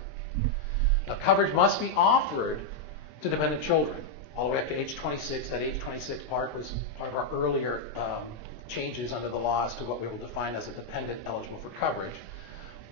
Now, coverage must be offered to dependent children all the way up to age 26. That age 26 part was part of our earlier changes under the law as to what we will define as a dependent eligible for coverage.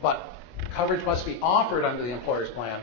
But coverage must be offered under the employer's plan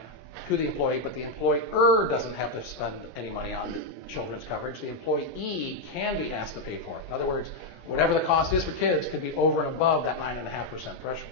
to the employee, but the employer doesn't have to spend any money on children's coverage. The employee can be asked to pay for it. In other words, whatever the cost is for kids could be over and above that 9.5% threshold.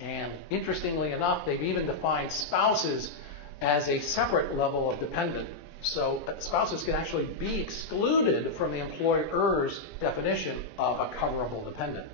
And interestingly enough, they've even defined spouses as a separate level of dependent. So spouses can actually be excluded from the employer's definition of a coverable dependent.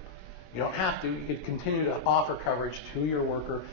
You don't have to. You could continue to offer coverage to your worker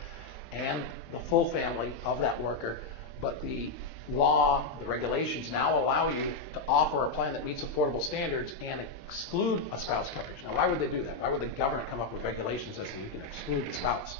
and the full family of that worker, but the law, the regulations now allow you to offer a plan that meets affordable standards and exclude a spouse coverage. Now, why would they do that? Why would the government come up with regulations that say you can exclude the spouse?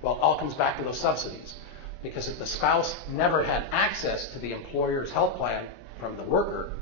Well, it all comes back to those subsidies. Because if the spouse never had access to the employer's health plan from the worker,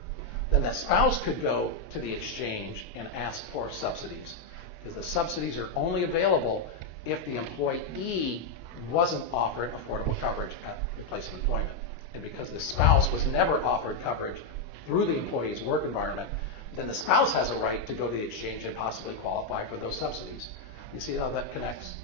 then the spouse could go to the exchange and ask for subsidies. Because the subsidies are only available if the employee wasn't offered affordable coverage at the place of employment. And because the spouse was never offered coverage through the employee's work environment, then the spouse has a right to go to the exchange and possibly qualify for those subsidies. You see how that connects?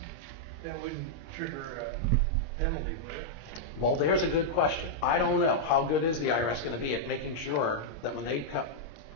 That wouldn't trigger a penalty, would it? Well, there's a good question. I don't know. How good is the IRS going to be at making sure that when they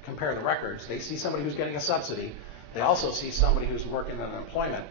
compare the records, they see somebody who's getting a subsidy, they also see somebody who's working in employment.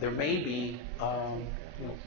There may be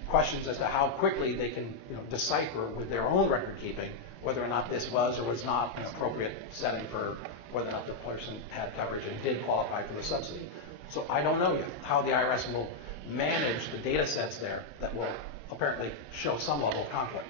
questions as to how quickly they can decipher with their own record keeping whether or not this was or was not an appropriate setting for whether or not the person had coverage and did qualify for the subsidy. So I don't know yet how the IRS will manage the data sets there that will apparently show some level of conflict.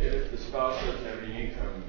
If the spouse doesn't have any income,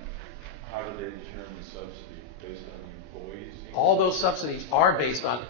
how do they determine the subsidy? Based on the employee's income? All those subsidies are based on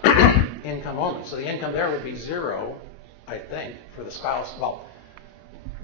income only. So the income there would be zero, I think, for the spouse. Well,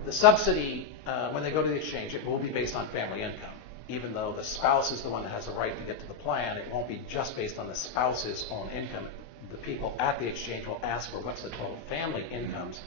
the subsidy, when they go to the exchange, it will be based on family income. Even though the spouse is the one that has a right to get to the plan, it won't be just based on the spouse's own income. The people at the exchange will ask for what's the total family incomes,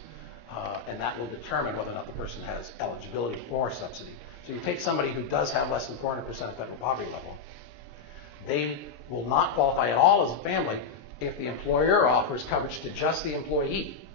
and that will determine whether or not the person has eligibility for a subsidy. So you take somebody who does have less than 400% of federal poverty level, they will not qualify at all as a family if the employer offers coverage to just the employee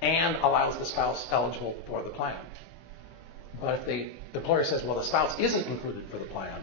and allows the spouse eligible for the plan. But if the employer says, well, the spouse isn't included for the plan,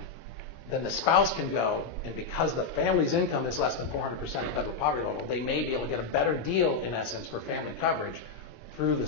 then the spouse can go, and because the family's income is less than 400% of federal poverty level, they may be able to get a better deal, in essence, for family coverage through the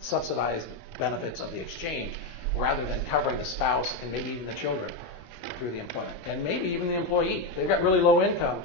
subsidized benefits of the exchange, rather than covering the spouse and maybe even the children through the employment. And maybe even the employee. If they've got really low income,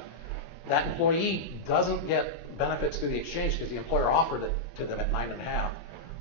that employee doesn't get benefits through the exchange because the employer offered it to them at 9.5.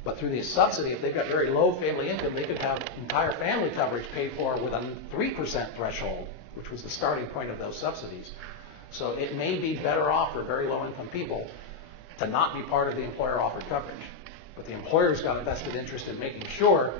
But through the subsidy, if they've got very low family income, they could have entire family coverage paid for with a 3% threshold, which was the starting point of those subsidies. So it may be better off for very low income people to not be part of the employer offered coverage. But the employer's got a vested interest in making sure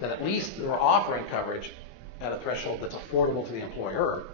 that at least they're offering coverage at a threshold that's affordable to the employer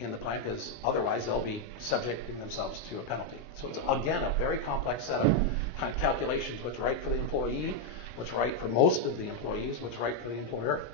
in the plan, because otherwise they'll be subjecting themselves to a penalty. So it's, again, a very complex set of kind of calculations: what's right for the employee, what's right for most of the employees, what's right for the employer.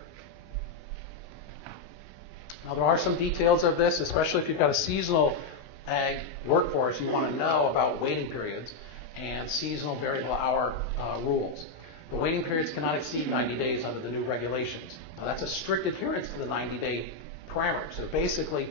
Now, there are some details of this, especially if you've got a seasonal ag workforce. You want to know about waiting periods and seasonal variable hour rules. The waiting periods cannot exceed 90 days under the new regulations. Now, that's a strict adherence to the 90-day parameters. So basically,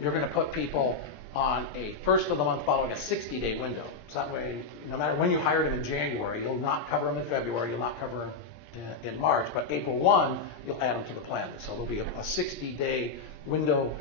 you're going to put people on a first of the month following a 60-day window. So that way, no matter when you hired them in January, you'll not cover them in February, you'll not cover them in March, but April 1, you'll add them to the plan. So there'll be a 60-day window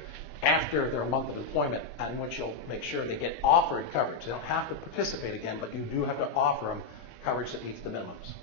after their month of employment in which you'll make sure they get offered coverage. They don't have to participate again, but you do have to offer them coverage that meets the minimums.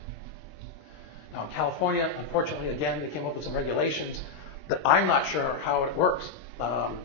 Now, in California, unfortunately, again, they came up with some regulations that I'm not sure how it works.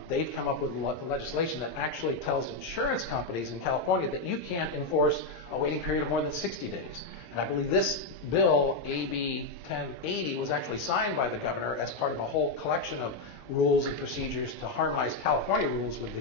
They've come up with legislation that actually tells insurance companies in California that you can't enforce a waiting period of more than 60 days. And I believe this bill, AB 1080, was actually signed by the governor as part of a whole collection of rules and procedures to harmonize California rules with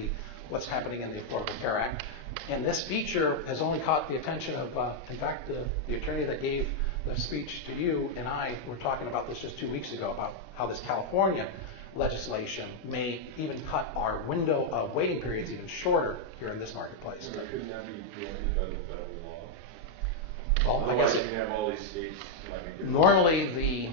what's happening in the Affordable Care Act. And this feature has only caught the attention of, in fact, the attorney that gave the speech to you and I were talking about this just 2 weeks ago, about how this California legislation may even cut our window of waiting periods even shorter here in this marketplace. So couldn't that be preempted by the federal law? Well, I guess Otherwise, you have all these states like normally the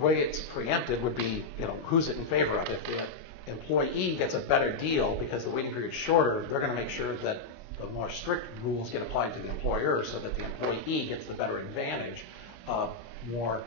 way it's preempted would be, who's it in favor of? If the employee gets a better deal because the waiting period is shorter, they're going to make sure that the more strict rules get applied to the employer so that the employee gets the better advantage of more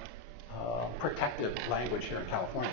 protective language here in California.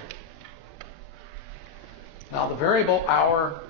Now, the variable hour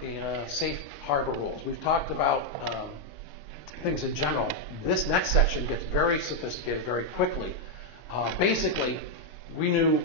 safe harbor rules. We've talked about things in general. This next section gets very sophisticated very quickly. Basically, we knew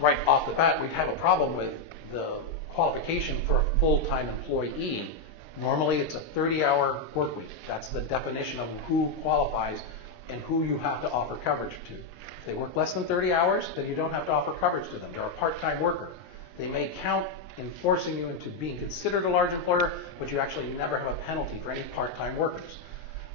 right off the bat we'd have a problem with the qualification for a full-time employee. Normally, it's a 30-hour work week. That's the definition of who qualifies and who you have to offer coverage to. If they work less than 30 hours, then you don't have to offer coverage to them. They're a part-time worker. They may count in forcing you into being considered a large employer, but you actually never have a penalty for any part-time workers.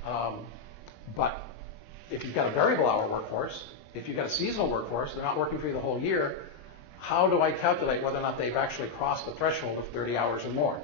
But if you've got a variable hour workforce, if you've got a seasonal workforce, they're not working for you the whole year, how do I calculate whether or not they've actually crossed the threshold of 30 hours or more?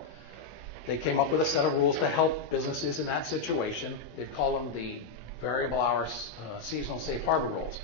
They came up with a set of rules to help businesses in that situation. They call them the variable hours seasonal safe harbor rules.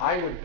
I would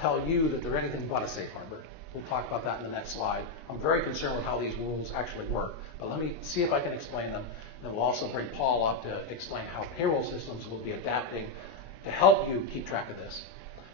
tell you that they're anything but a safe harbor. We'll talk about that in the next slide. I'm very concerned with how these rules actually work. But let me see if I can explain them. And we'll also bring Paul up to explain how payroll systems will be adapting to help you keep track of this.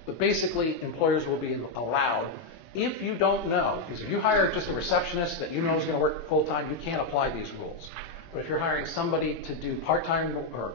But basically, employers will be allowed, if you don't know, because if you hire just a receptionist that you know is going to work full-time, you can't apply these rules. But if you're hiring somebody to do part-time or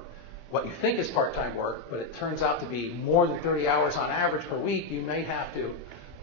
what you think is part-time work, but it turns out to be more than 30 hours on average per week, you may have to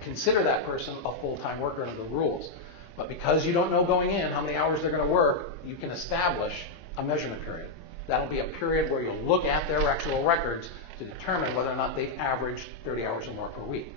consider that person a full-time worker under the rules. But because you don't know going in how many hours they're going to work, you can establish a measurement period. That'll be a period where you'll look at their actual records to determine whether or not they've averaged 30 hours or more per week.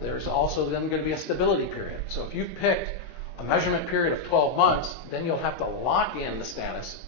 There's also then going to be a stability period. So if you've picked a measurement period of 12 months, then you'll have to lock in the status.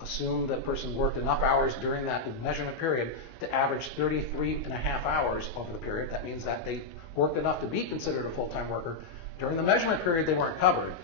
Assume that person worked enough hours during that measurement period to average 33 and a half hours over the period. That means that they worked enough to be considered a full-time worker. During the measurement period, they weren't covered.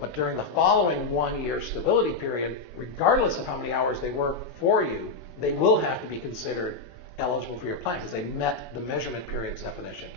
But during the following 1 year stability period, regardless of how many hours they work for you, they will have to be considered eligible for your plan because they met the measurement period's definition.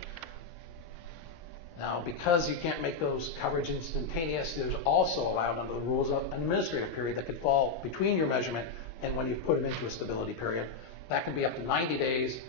Now, because you can't make those coverage instantaneous, there's also allowed under the rules an administrative period that could fall between your measurement and when you put them into a stability period. That can be up to 90 days.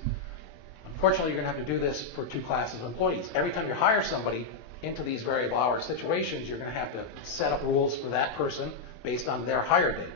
Unfortunately, you're going to have to do this for two classes of employees. Every time you hire somebody into these variable hour situations, you're going to have to set up rules for that person based on their hire date.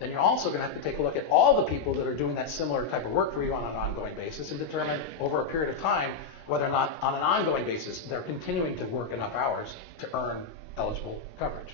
Then you're also going to have to take a look at all the people that are doing that similar type of work for you on an ongoing basis and determine over a period of time whether or not on an ongoing basis they're continuing to work enough hours to earn eligible coverage.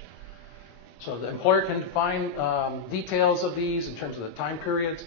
So the employer can define details of these in terms of the time periods.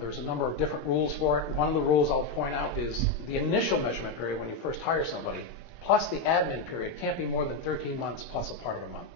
There's a number of different rules for it. One of the rules I'll point out is the initial measurement period when you first hire somebody, plus the admin period, can't be more than 13 months plus a part of a month.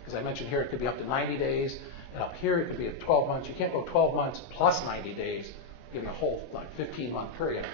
Because I mentioned here it could be up to 90 days, and up here it could be at 12 months. You can't go 12 months plus 90 days, given a whole 15-month period.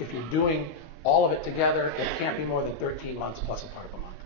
If you're doing all of it together, it can't be more than 13 months plus a part of a month.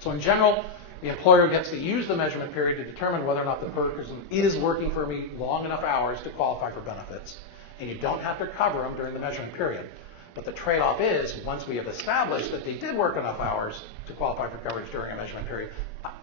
So in general, the employer gets to use the measurement period to determine whether or not the person is working for me long enough hours to qualify for benefits. And you don't have to cover them during the measurement period. But the trade-off is, once we have established that they did work enough hours to qualify for coverage during a measurement period,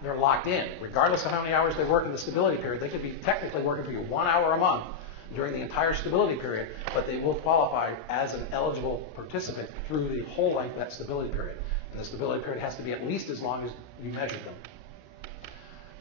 they're locked in. Regardless of how many hours they work in the stability period, they could be technically working for you 1 hour a month during the entire stability period, but they will qualify as an eligible participant through the whole length of that stability period. And the stability period has to be at least as long as you measured them.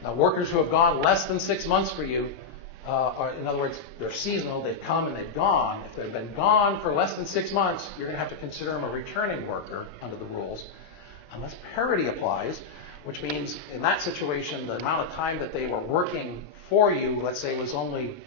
Now, workers who have gone less than 6 months for you, or in other words, they're seasonal, they've come and they've gone. If they've been gone for less than 6 months, you're going to have to consider them a returning worker under the rules, unless parity applies, which means in that situation, the amount of time that they were working for you, let's say, was only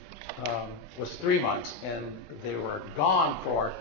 was 3 months, and they were gone for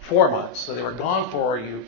4 months. So they were gone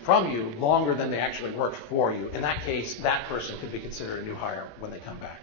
from you longer than they actually worked for you. In that case, that person could be considered a new hire when they come back.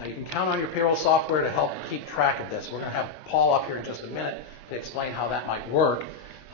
Now, you can count on your payroll software to help keep track of this. We're going to have Paul up here in just a minute to explain how that might work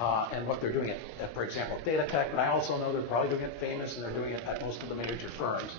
and what they're doing at, for example, Data Tech, but I also know they're probably doing it Famous, and they're doing it at most of the major firms.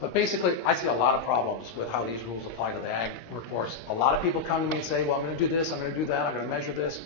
But basically, I see a lot of problems with how these rules apply to the ag workforce. A lot of people come to me and say, well, I'm going to do this, I'm going to do that, I'm going to measure this.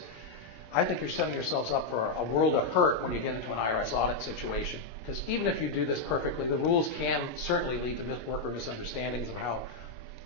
I think you're setting yourselves up for a world of hurt when you get into an IRS audit situation. Because even if you do this perfectly, the rules can certainly lead to worker misunderstandings of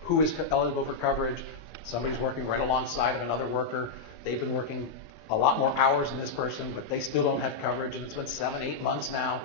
who is eligible for coverage. Somebody's working right alongside of another worker. They've been working a lot more hours than this person, but they still don't have coverage, and it's been 7, 8 months now.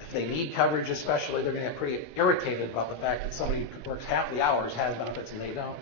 If they need coverage especially, they're going to get pretty irritated about the fact that somebody who works half the hours has benefits and they don't.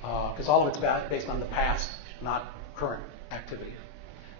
Because all of it's based on the past, not current activity.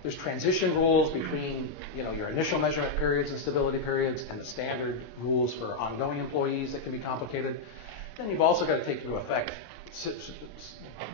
There's transition rules between your initial measurement periods and stability periods and the standard rules for ongoing employees that can be complicated. Then you've also got to take into effect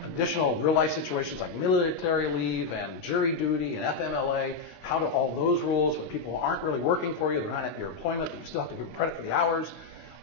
additional real-life situations like military leave and jury duty and FMLA. How do all those rules, when people aren't really working for you, they're not at your employment, but you still have to give them credit for the hours,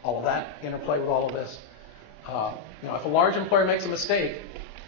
all of that interplay with all of this. If a large employer makes a mistake,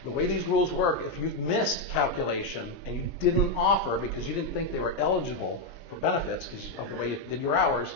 the way these rules work, if you've missed calculation and you didn't offer because you didn't think they were eligible for benefits because of the way you did your hours,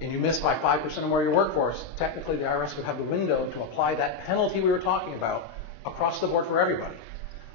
and you missed by 5% or more of your workforce, technically the IRS would have the window to apply that penalty we were talking about across the board for everybody.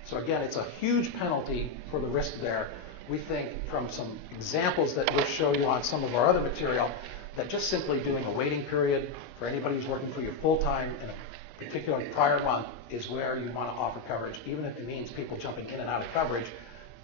So again, it's a huge penalty for the risk there. We think from some examples that we'll show you on some of our other material that just simply doing a waiting period for anybody who's working for you full-time in a particular prior month is where you want to offer coverage, even if it means people jumping in and out of coverage,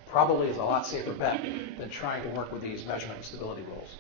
probably is a lot safer bet than trying to work with these measurement and stability rules.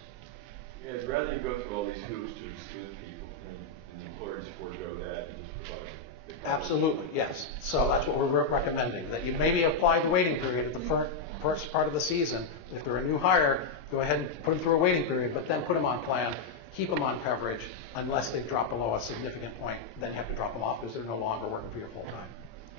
Yeah, rather than go through all these hoops to exclude people, and the employers forego that and just provide the coverage. Absolutely, yes. So that's what we're recommending, that you maybe apply the waiting period at the first part of the season. If they're a new hire, go ahead and put them through a waiting period, but then put them on plan, keep them on coverage, unless they drop below a significant point, then you have to drop them off because they're no longer working for you full time.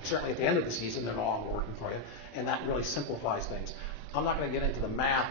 Certainly at the end of the season, they're no longer working for you, and that really simplifies things. I'm not going to get into the math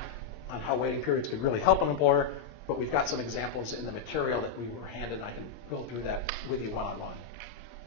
on how waiting periods could really help an employer, but we've got some examples in the material that we were handed, and I can go through that with you one-on-one.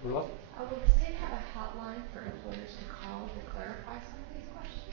Rula? Will the state have a hotline for employers to call to clarify some of these questions?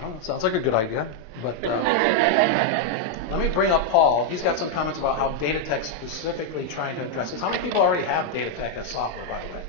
Oh, sounds like a good idea, but let me bring up Paul. He's got some comments about how Data Tech specifically trying to address this. How many people already have Data Tech as software, by the way?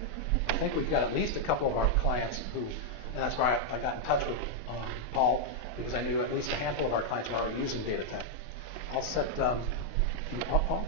I think we've got at least a couple of our clients who, and that's why I got in touch with Paul, because I knew at least a handful of our clients were already using Data Tech. I'll set you up, Paul.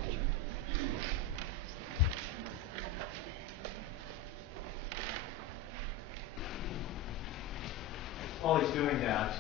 While he's doing that,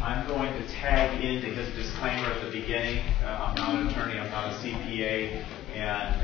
I'm going to tag into his disclaimer at the beginning. I'm not an attorney, I'm not a CPA, and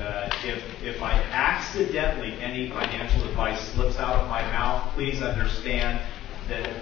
if I accidentally, any financial advice slips out of my mouth, please understand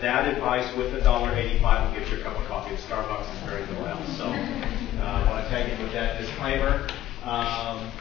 that advice with $1.85 will get you a cup of coffee at Starbucks and very little else. So I want to tag in with that disclaimer.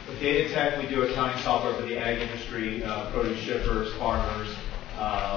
With Data Tech, we do accounting software for the ag industry, produce shippers, farmers,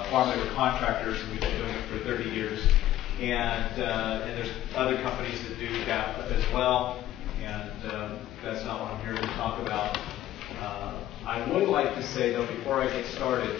farm labor contractors, and we've been doing it for 30 years. And there's other companies that do that as well, and that's not what I'm here to talk about. I would like to say, though, before I get started,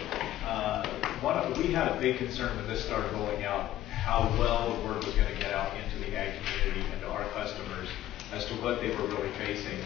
we had a big concern when this started rolling out, how well the word was going to get out into the ag community and to our customers as to what they were really facing.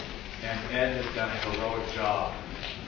And Ed has done a heroic job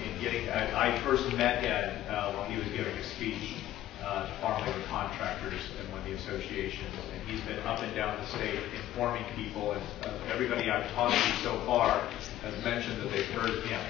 in getting. I first met Ed while he was giving a speech to farm labor contractors and one of the associations, and he's been up and down the state informing people, and everybody I've talked to so far has mentioned that they've heard him.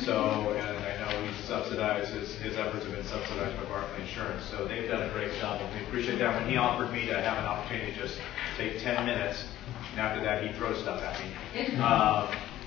So, and I know he's subsidized, his efforts have been subsidized by Barclay Insurance, so they've done a great job, and we appreciate that. When he offered me to have an opportunity to just take 10 minutes, and after that he throws stuff at me,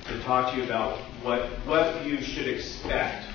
to talk to you about what you should expect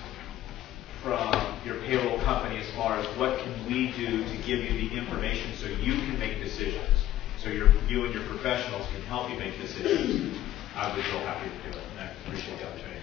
from your payroll company as far as what can we do to give you the information so you can make decisions, so you and your professionals can help you make decisions. I was real happy to do it, and I appreciate the opportunity.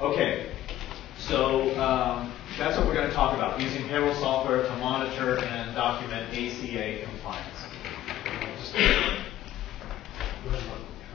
Okay, so that's what we're going to talk about, using payroll software to monitor and document ACA compliance.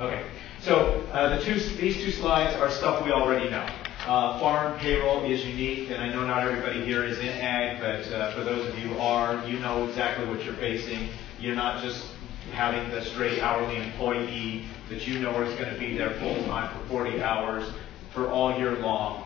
Okay, so These two slides are stuff we already know. Farm payroll is unique, and I know not everybody here is in ag, but for those of you who are, you know exactly what you're facing. You're not just having the straight hourly employee that you know is going to be there full-time for 40 hours for all year long.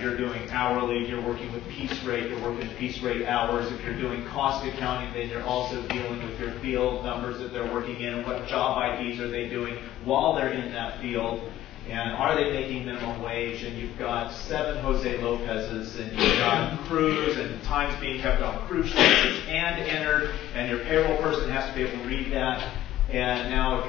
You're doing hourly, you're working with piece rate, you're working piece rate hours. If you're doing cost accounting, then you're also dealing with your field numbers that they're working in, and what job IDs are they doing while they're in that field, and are they making minimum wage, and you've got 7 Jose Lopez's, and you've got crews, and times being kept on crew sheets and entered, and your payroll person has to be able to read that. And now if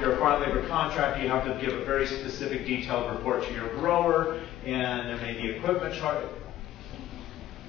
you're a farm labor contractor, you have to give a very specific detailed report to your grower, and there may be equipment charge.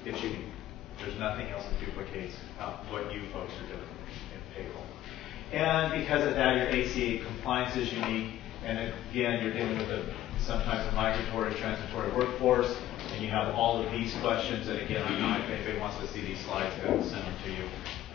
It's unique. There's nothing else that duplicates what you folks are doing in payroll. And because of that, your ACA compliance is unique. And again, you're dealing with sometimes a migratory, transitory workforce, and you have all of these questions. And again, I know if anybody wants to see these slides, I will send them to you.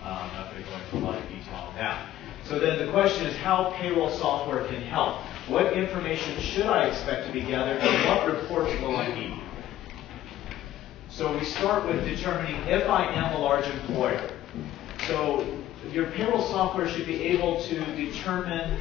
I'm not going to go into a lot of detail on that. So then the question is how payroll software can help. What information should I expect to be gathered, and what reports will I need? So we start with determining if I am a large employer. So your payroll software should be able to determine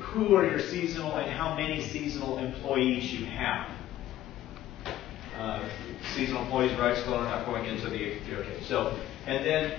who are your seasonal and how many seasonal employees you have. Seasonal employees, right? So I'm not going into the okay. So, and then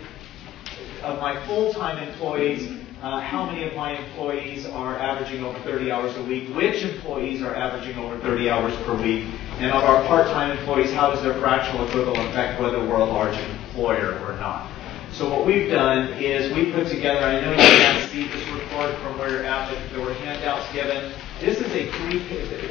of my full-time employees, how many of my employees are averaging over 30 hours a week? Which employees are averaging over 30 hours per week? And of our part-time employees, how does their fractional equivalent affect whether we're a large employer or not? So what we've done is we put together, I know you can't see this report from where you're at, but there were handouts given. This is a 3 pages of a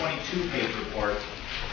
22-page report.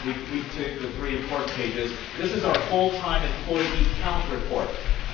We took the 3 important pages. This is our full-time employee count report.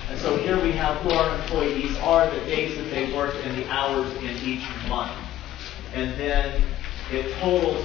And so here we have who our employees are, the days that they worked, and the hours in each month. And then it totals,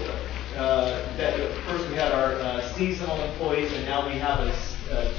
first we had our seasonal employees, and now we have a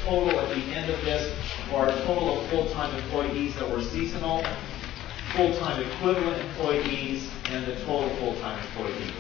total at the end of this for our total of full-time employees that were seasonal, full-time equivalent employees, and the total full-time employees.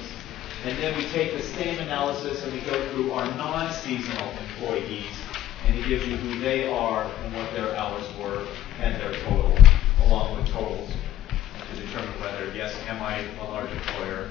And then we take the same analysis and we go through our non-seasonal employees, and it gives you who they are and what their hours were and their total, along with totals, to determine whether, yes, am I a large employer,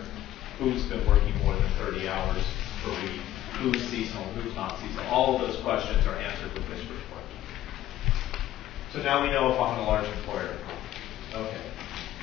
who's been working more than 30 hours per week, who's seasonal, who's not seasonal. All of those questions are answered with this report. So now we know if I'm a large employer. Okay.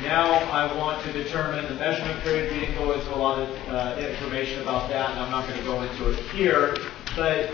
Now I want to determine the measurement period. We didn't go into a lot of information about that, and I'm not going to go into it here, but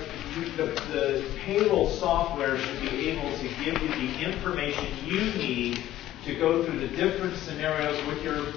the payroll software should be able to give you the information you need to go through the different scenarios with your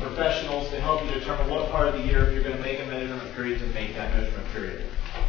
professionals to help you determine what part of the year, if you're going to make a measurement period, to make that measurement period.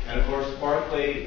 And of course, Barclay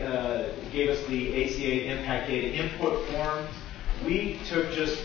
gave us the ACA impact data input forms. We took just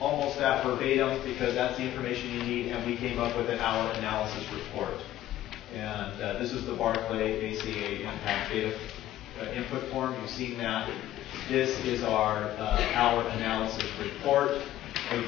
almost that verbatim because that's the information you need, and we came up with an hour analysis report. And this is the Barclay ACA impact data input form. You've seen that. This is our hour analysis report.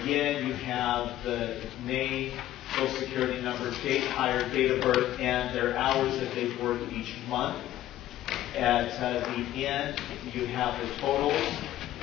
Again, you have the name, Social Security number, date hired, date of birth, and their hours that they've worked each month. At the end, you have the totals,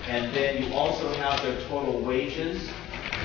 and then you also have their total wages.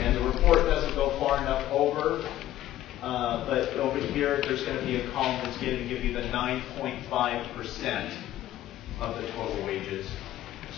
And the report doesn't go far enough over, but over here, there's going to be a column that's going to give you the 9.5% of the total wages.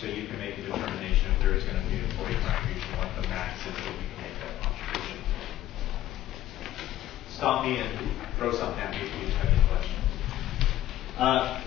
So you can make a determination if there is going to be an employee contribution, what the max is that you can make that contribution. Stop me and throw something at me if you have any questions.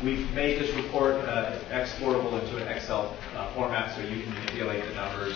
We've made this report exportable into an Excel format so you can manipulate the numbers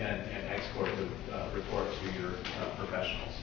and export the report to your professionals.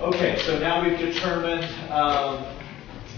Okay, so now we've determined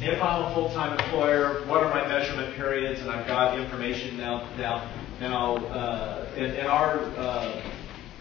if I'm a full-time employer, what are my measurement periods, and I've got information now. And our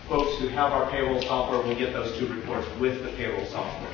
folks who have our payroll software will get those 2 reports with the payroll software.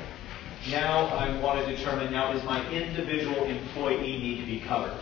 Now I want to determine, now does my individual employee need to be covered?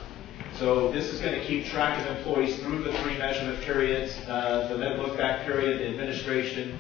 So this is going to keep track of employees through the 3 measurement periods, the then look-back period, the administrative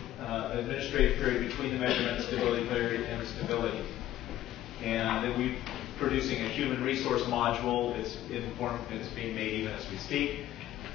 period between the measurement and stability period, and the stability. And then we're producing a human resource module. It's being made even as we speak.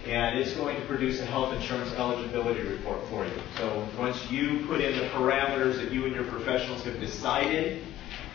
And it's going to produce a health insurance eligibility report for you. So once you put in the parameters that you and your professionals have decided,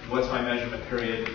what's my measurement period,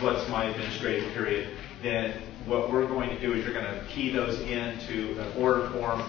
what's my administrative period, then what we're going to do is you're going to key those into an order form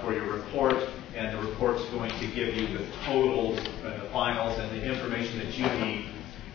for your report, and the report's going to give you the totals and the finals and the information that you need.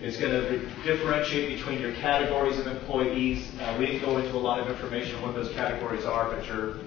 It's going to differentiate between your categories of employees. We didn't go into a lot of information on what those categories are, but your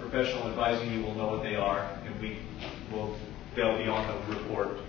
professional advising you will know what they are, and they'll be on the report.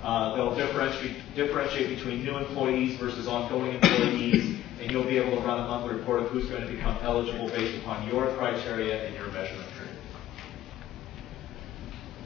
They'll differentiate between new employees versus ongoing employees, and you'll be able to run a monthly report of who's going to become eligible based upon your criteria and your measurement period.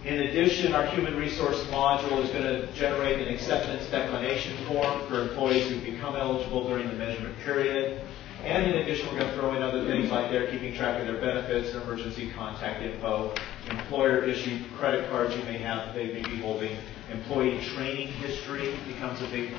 In addition, our human resource module is going to generate an acceptance declination form for employees who become eligible during the measurement period. And in addition, we're going to throw in other things like they're keeping track of their benefits, their emergency contact info, employer-issued credit cards you may have, they may be holding, employee training history becomes a big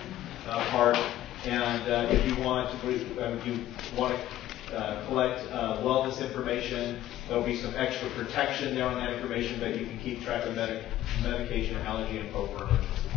part. And if you want to collect wellness information, there'll be some extra protection there on that information, but you can keep track of medication or allergy info for emergencies.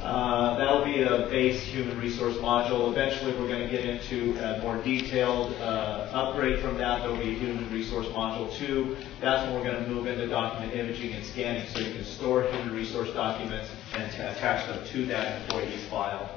That'll be a base human resource module. Eventually, we're going to get into a more detailed upgrade from that. There'll be a human resource module 2. That's when we're going to move into document imaging and scanning, so you can store human resource documents and attach them to that employee's file,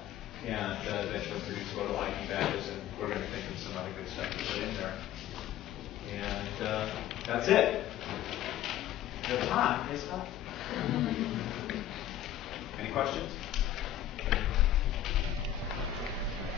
and eventually produce photo ID badges, and we're going to think of some other good stuff to put in there. And that's it. The time is up. Any questions?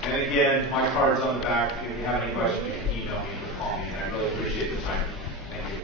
And again, my card's on the back. If you have any questions, you can email me or call me, and I really appreciate the time. Thank you.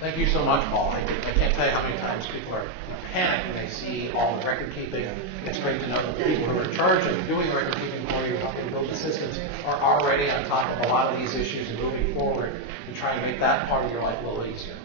Thank you so much, Paul. I can't tell you how many times people are panicked when they see all the record keeping. It's great to know that the people who are in charge of doing the record keeping for you, helping build the systems, are already on top of a lot of these issues and moving forward and trying to make that part of your life a little easier.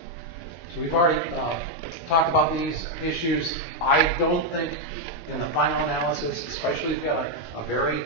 So we've already talked about these issues. I don't think in the final analysis, especially if you've got a very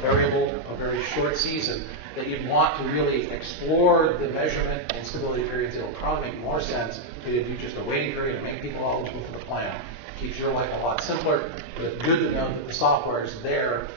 variable, a very short season, that you'd want to really explore the measurement and stability periods. It'll probably make more sense to do just a waiting period and make people eligible for the plan. Keeps your life a lot simpler, but it's good to know that the software is there,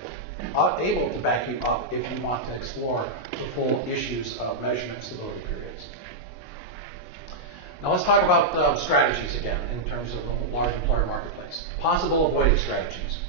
able to back you up if you want to explore the full issues of measurement stability periods. Now let's talk about strategies again in terms of the large employer marketplace. Possible avoiding strategies.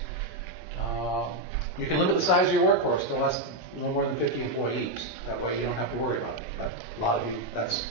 You can limit the size of your workforce to no more than 50 employees. That way you don't have to worry about it. But a lot of you, that's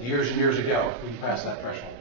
years and years ago when you passed that threshold.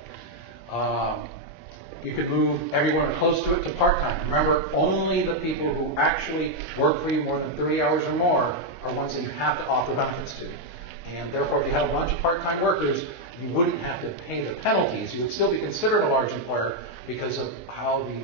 You could move everyone close to it to part-time. Remember, only the people who actually work for you more than 30 hours or more are ones that you have to offer benefits to. And therefore, if you have a bunch of part-time workers, you wouldn't have to pay the penalties. You would still be considered a large employer because of how the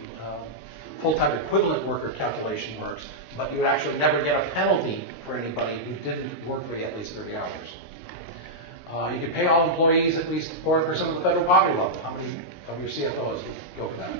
full-time equivalent worker calculation works, but you would actually never get a penalty for anybody who didn't work for you at least 30 hours. You can pay all employees at least 40% of the federal poverty level. How many of your CFOs go for that?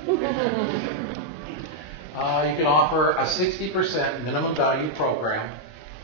You can offer a 60% minimum value program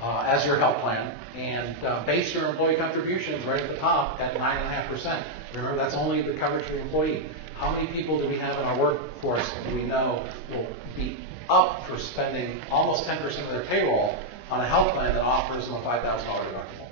as your health plan, and base your employee contributions right at the top at 9.5%. Remember, that's only the coverage for the employee. How many people do we have in our workforce that we know will be up for spending almost 10% of their payroll on a health plan that offers them a $5,000 deductible?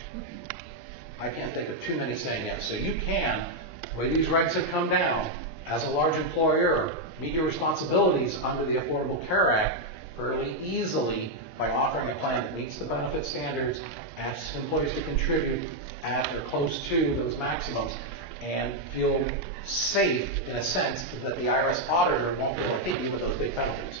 I can't think of too many saying yes. So you can, the way these regs have come down, as a large employer, meet your responsibilities under the Affordable Care Act fairly easily by offering a plan that meets the benefit standards, asks employees to contribute at or close to those maximums, and feel safe in a sense that the IRS auditor won't be able to hit you with those big penalties.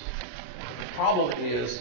The problem is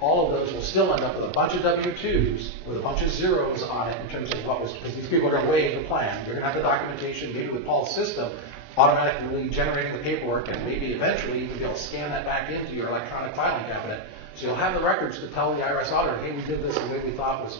all of those will still end up with a bunch of W-2s with a bunch of zeros on it in terms of what was, because these people are going to waive the plan. They're going to have the documentation, maybe with Paul's system, automatically generating the paperwork, and maybe eventually you'll be able to scan that back into your electronic filing cabinet. So you'll have the records to tell the IRS auditor, hey, we did this the way we thought was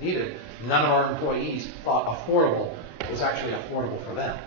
needed. None of our employees thought affordable was actually affordable for them.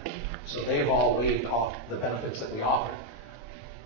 So they've all waived off the benefits that we offered.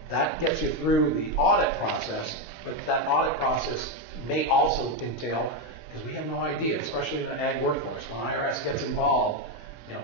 That gets you through the audit process, but that audit process may also entail, because we have no idea, especially in the ag workforce, when IRS gets involved,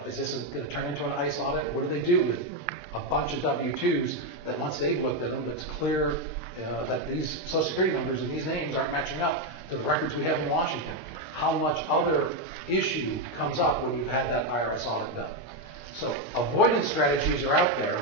is this going to turn into an ICE audit? What do they do with a bunch of W-2s that once they've looked at them, it's clear that these Social Security numbers and these names aren't matching up to the records we have in Washington? How much other issue comes up when you've had that IRS audit done? So avoidance strategies are out there,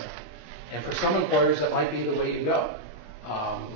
and for some employers that might be the way to go.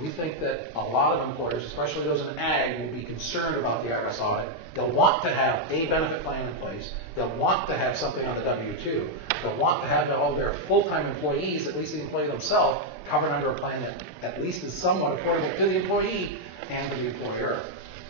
We think that a lot of employers, especially those in ag, will be concerned about the IRS audit. They'll want to have a benefit plan in place. They'll want to have something on the W-2. They'll want to have all their full-time employees, at least the employee themselves, covered under a plan that at least is somewhat affordable to the employee and to the employer.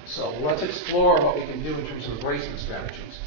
So let's explore what we can do in terms of embracement strategies.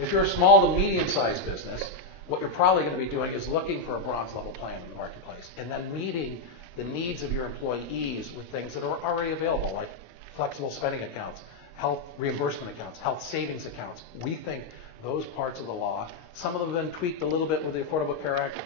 If you're a small to medium-sized business, what you're probably going to be doing is looking for a bronze level plan in the marketplace and then meeting the needs of your employees with things that are already available, like flexible spending accounts, health reimbursement accounts, health savings accounts. We think those parts of the law, some of them have been tweaked a little bit with the Affordable Care Act,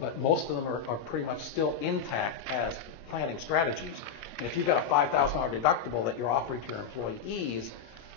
but most of them are pretty much still intact as planning strategies. And if you've got a $5,000 deductible that you're offering to your employees,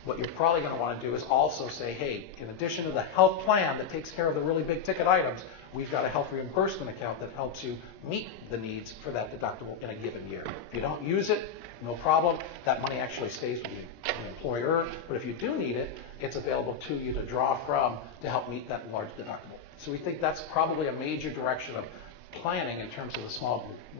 what you're probably going to want to do is also say, hey, in addition to the health plan that takes care of the really big ticket items, we've got a health reimbursement account that helps you meet the needs for that deductible in a given year. If you don't use it, no problem. That money actually stays with the employer. But if you do need it, it's available to you to draw from to help meet that large deductible. So we think that's probably a major direction of planning in terms of the small group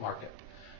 market.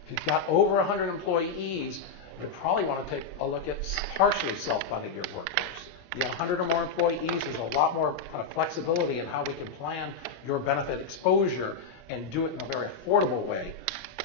If you've got over 100 employees, you probably want to take a look at partially self-funding your workforce. You have 100 or more employees, there's a lot more flexibility in how we can plan your benefit exposure and do it in a very affordable way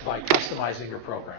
by customizing your program.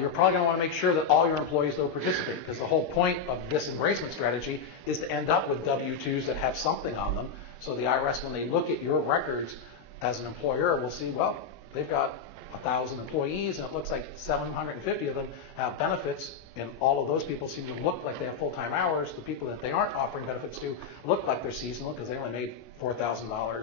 You're probably going to want to make sure that all your employees though participate, because the whole point of this embracement strategy is to end up with W-2s that have something on them. So the IRS, when they look at your records as an employer, will see, well, they've got 1,000 employees, and it looks like 750 of them have benefits, and all of those people seem to look like they have full-time hours. The people that they aren't offering benefits to look like they're seasonal because they only made $4,000 or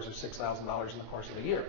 $6,000 in the course of the year.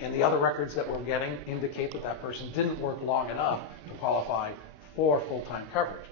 And the other records that we're getting indicate that that person didn't work long enough to qualify for full-time coverage.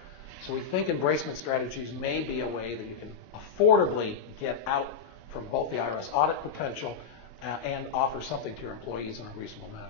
So we think embracement strategies may be a way that you can affordably get out from both the IRS audit potential and offer something to your employees in a reasonable manner.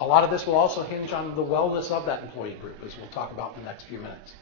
A lot of this will also hinge on the wellness of that employee group, as we'll talk about in the next few minutes.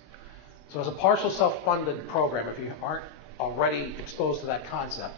So as a partial self-funded program, if you aren't already exposed to that concept,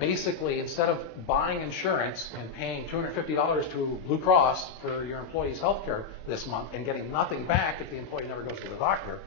basically instead of buying insurance and paying $250 to Blue Cross for your employee's health care this month and getting nothing back if the employee never goes to the doctor,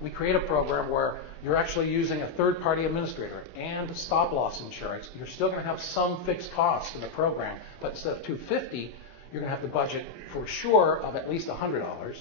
we create a program where you're actually using a third-party administrator and stop-loss insurance. You're still going to have some fixed costs in the program, but instead of $250, you're going to have to budget for sure of at least $100.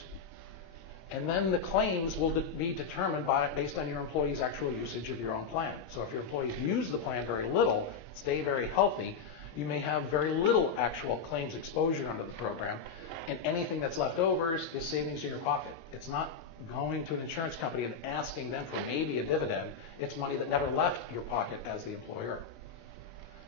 And then the claims will be determined based on your employee's actual usage of your own plan. So if your employees use the plan very little, stay very healthy, you may have very little actual claims exposure under the program, and anything that's left over is savings in your pocket. It's not going to an insurance company and asking them for maybe a dividend. It's money that never left your pocket as the employer.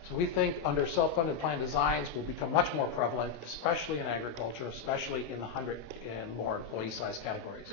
So we think under self-funded plan designs will become much more prevalent, especially in agriculture, especially in the 100 and more employee size categories.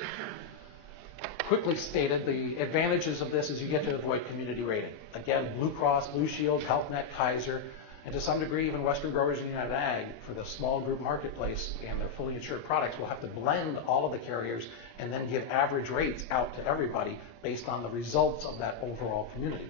Quickly stated, the advantages of this is you get to avoid community rating. Again, Blue Cross, Blue Shield, Health Net, Kaiser, and to some degree even Western Growers and United Ag for the small group marketplace and their fully insured products will have to blend all of the carriers and then give average rates out to everybody based on the results of that overall community.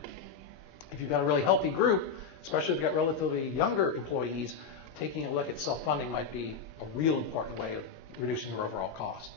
If you've got a really healthy group, especially if you've got relatively younger employees, taking a look at self-funding might be a real important way of reducing your overall cost.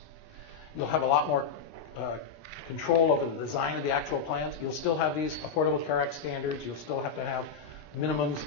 You'll have a lot more control over the design of the actual plans. You'll still have these Affordable Care Act standards. You'll still have to have minimums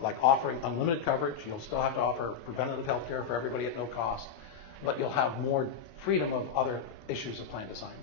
like offering unlimited coverage. You'll still have to offer preventative health care for everybody at no cost. But you'll have more freedom of other issues of plan design.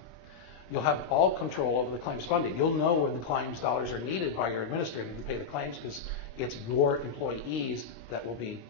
You'll have all control over the claims funding. You'll know when the claims dollars are needed by your administrator to pay the claims, because It's your employees that will be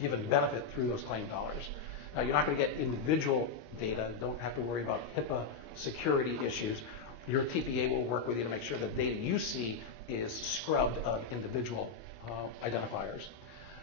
given benefit through those claim dollars. Now, you're not going to get individual data. Don't have to worry about HIPAA security issues. Your TPA will work with you to make sure the data you see is scrubbed of individual identifiers.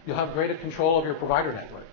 You'll have greater control of your provider network.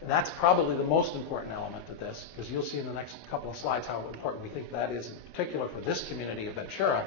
And that's probably the most important element of this, because you'll see in the next couple of slides how important we think that is, in particular for this community of Ventura.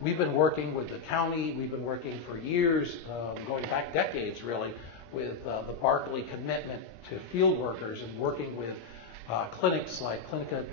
We've been working with the county. We've been working for years, going back decades really, with the Barkley commitment to field workers and working with clinics like Clinica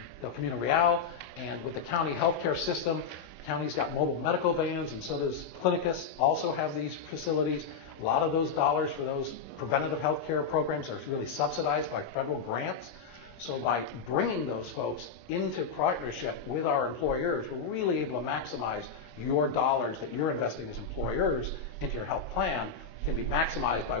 del Camino Real and with the county healthcare system. The county's got mobile medical vans, and so does Clinicus also have these facilities. A lot of those dollars for those preventative healthcare programs are really subsidized by federal grants. So by bringing those folks into partnership with our employers, we're really able to maximize your dollars that you're investing as employers into your health plan can be maximized by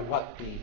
what the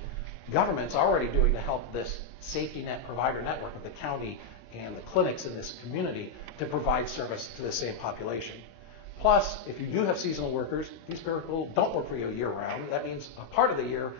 government's already doing to help this safety net provider network of the county and the clinics in this community to provide service to the same population. Plus, if you do have seasonal workers, these people don't work for you year-round. That means a part of the year,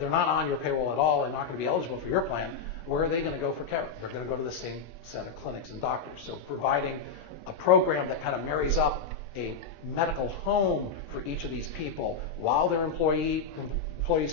they're not on your payroll at all and not going to be eligible for your plan. Where are they going to go for care? They're going to go to the same set of clinics and doctors. So providing a program that kind of marries up a medical home for each of these people while they're employees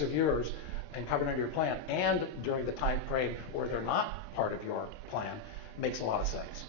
of yours and covered under your plan, and during the time frame where they're not part of your plan, makes a lot of sense.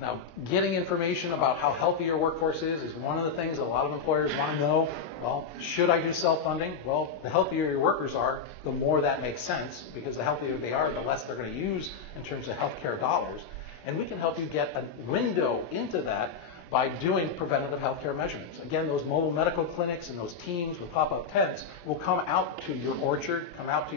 Now, getting information about how healthy your workforce is one of the things a lot of employers want to know. Well, should I do self-funding? Well, the healthier your workers are, the more that makes sense, because the healthier they are, the less they're going to use in terms of healthcare dollars. And we can help you get a window into that by doing preventative healthcare measurements. Again, those mobile medical clinics and those teams with pop-up tents will come out to your orchard, come out to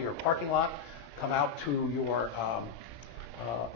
your parking lot, come out to your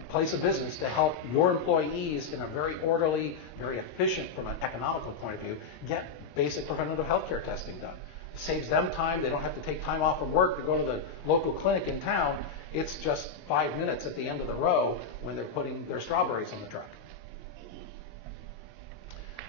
place of business to help your employees in a very orderly, very efficient from an economical point of view, get basic preventative healthcare testing done. It saves them time. They don't have to take time off from work to go to the local clinic in town. It's just 5 minutes at the end of the row when they're putting their strawberries on the truck.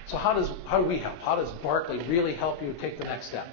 So how do we help? How does Barkley really help you take the next step?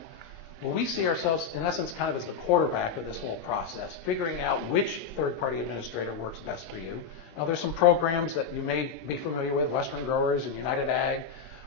Well, we see ourselves, in essence, kind of as the quarterback of this whole process, figuring out which third-party administrator works best for you. Now, there's some programs that you may be familiar with, Western Growers and United Ag,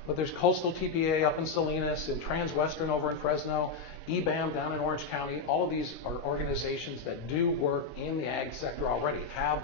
but there's Coastal TPA up in Salinas and Transwestern over in Fresno, EBAM down in Orange County. All of these are organizations that do work in the ag sector already, have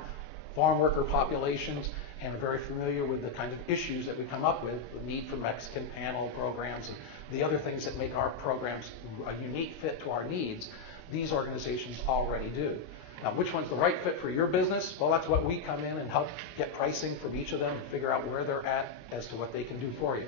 farm worker populations, and are very familiar with the kind of issues that we come up with, the need for Mexican panel programs and the other things that make our programs a unique fit to our needs. These organizations already do. Now, which one's the right fit for your business? Well, that's what we come in and help get pricing from each of them and figure out where they're at as to what they can do for you,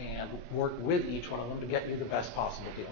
and work with each one of them to get you the best possible deal.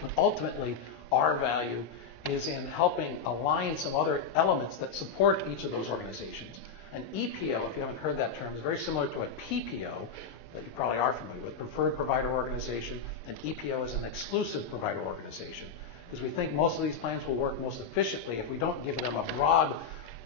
But ultimately, our value is in helping align some other elements that support each of those organizations. An EPO, if you haven't heard that term, is very similar to a PPO that you probably are familiar with, preferred provider organization. An EPO is an exclusive provider organization, because we think most of these plans will work most efficiently if we don't give them a broad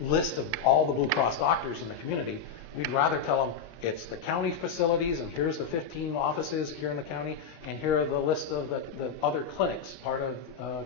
list of all the Blue Cross doctors in the community. We'd rather tell them it's the county facilities, and here's the 15 offices here in the county, and here are the list of the other clinics, part of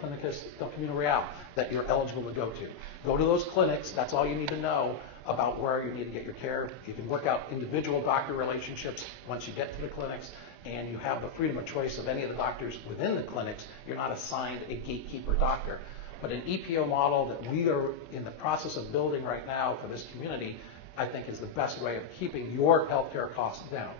Clinicus del Camino Real, that you're eligible to go to. Go to those clinics. That's all you need to know about where you need to get your care. You can work out individual doctor relationships once you get to the clinics, and you have the freedom of choice of any of the doctors within the clinics. You're not assigned a gatekeeper doctor. But an EPO model that we are in the process of building right now for this community, I think, is the best way of keeping your healthcare costs down.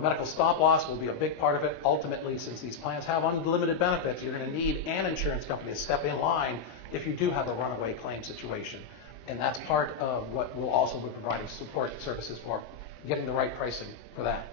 Medical stop loss will be a big part of it. Ultimately, since these plans have unlimited benefits, you're going to need an insurance company to step in line if you do have a runaway claim situation. And that's part of what we'll also be providing support services for, getting the right pricing for that.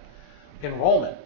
Enrollment.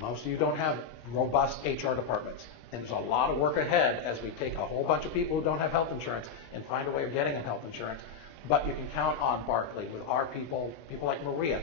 Most of you don't have robust HR departments. And there's a lot of work ahead as we take a whole bunch of people who don't have health insurance and find a way of getting them health insurance. But you can count on Barkley with our people like Maria,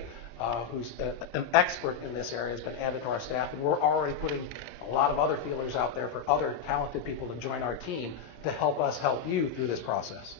who's an expert in this area, has been added to our staff, and we're already putting a lot of other feelers out there for other talented people to join our team to help us help you through this process.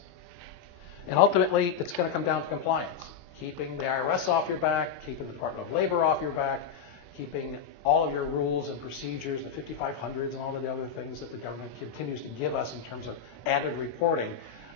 And ultimately, it's going to come down to compliance. Keeping the IRS off your back, keeping the Department of Labor off your back, keeping all of your rules and procedures, the 5500s and all of the other things that the government continues to give us in terms of added reporting.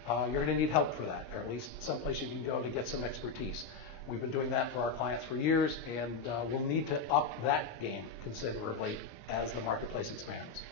You're going to need help for that, or at least someplace you can go to get some expertise. We've been doing that for our clients for years, and we'll need to up that game considerably as the marketplace expands.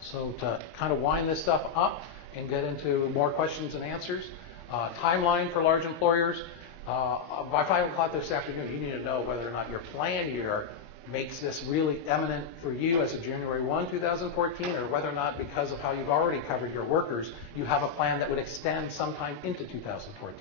So to kind of wind this stuff up and get into more questions and answers, timeline for large employers. By 5 o'clock this afternoon, you need to know whether or not your plan year makes this really eminent for you as of January 1, 2014, or whether or not, because of how you've already covered your workers, you have a plan that would extend sometime into 2014.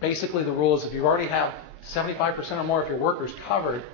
Basically, the rule is if you already have 75% or more of your workers covered,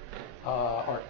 or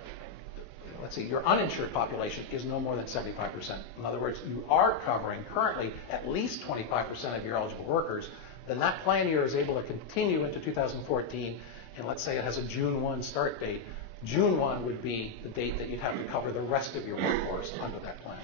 let's see, your uninsured population is no more than 75%. In other words, you are covering currently at least 25% of your eligible workers, then that plan year is able to continue into 2014, and let's say it has a June 1 start date. June 1 would be the date that you'd have to cover the rest of your workforce under that plan.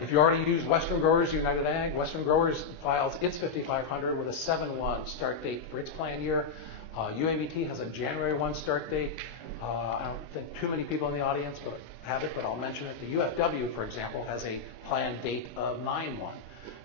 If you already use Western Growers United Ag, Western Growers files its 5500 with a 7/1 start date for its plan year. UAVT has a January 1 start date. I don't think too many people in the audience have it, but I'll mention it. The UFW, for example, has a planned date of 9/1.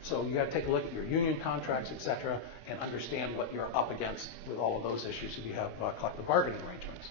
So you got to take a look at your union contracts, et cetera, and understand what you're up against with all of those issues if you have collective bargaining arrangements.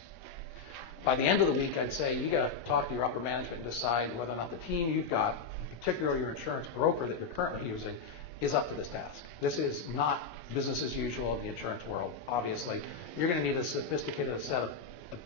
By the end of the week, I'd say you got to talk to your upper management and decide whether or not the team you've got, particularly your insurance broker that you're currently using, is up to this task. This is not business as usual in the insurance world. Obviously, you're going to need a sophisticated set of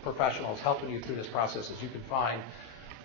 professionals helping you through this process as you can find.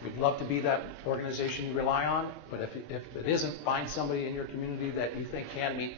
We'd love to be that organization you rely on, but if it isn't, find somebody in your community that you think can meet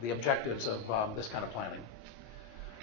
the objectives of this kind of planning.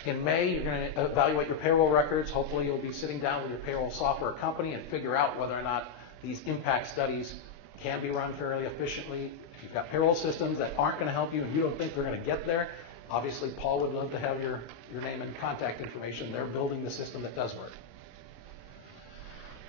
In May, you're going to evaluate your payroll records. Hopefully, you'll be sitting down with your payroll software company and figure out whether or not these impact studies can be run fairly efficiently. If you've got payroll systems that aren't going to help you and you don't think they're going to get there, obviously, Paul would love to have your name and contact information. They're building the system that does work.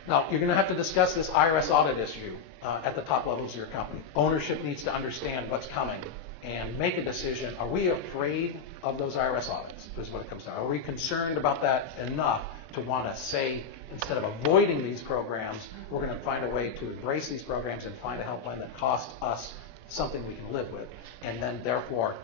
Now, you're going to have to discuss this IRS audit issue at the top levels of your company. Ownership needs to understand what's coming and make a decision. Are we afraid of those IRS audits? This is what it comes down to. Are we concerned about that enough to want to say, instead of avoiding these programs, we're going to find a way to embrace these programs and find a health plan that costs us something we can live with, and then therefore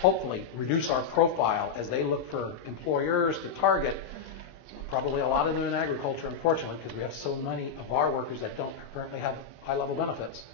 hopefully reduce our profile as they look for employers to target. Probably a lot of them in agriculture, unfortunately, because we have so many of our workers that don't currently have high-level benefits.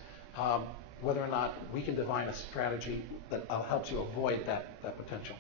Whether or not we can define a strategy that helps you avoid that potential.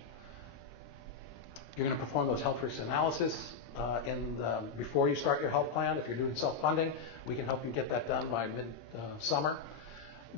You're going to perform those health risk analysis before you start your health plan. If you're doing self-funding, we can help you get that done by mid-summer.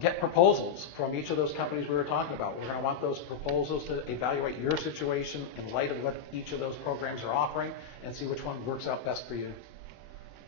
Get proposals from each of those companies we were talking about. We're going to want those proposals to evaluate your situation in light of what each of those programs are offering and see which one works out best for you.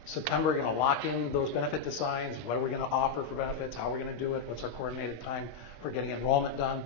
September, we're going to lock in those benefit designs. What are we going to offer for benefits? How are we going to do it? What's our coordinated time for getting enrollment done?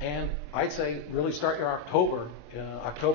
And I'd say really start your October,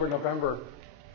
November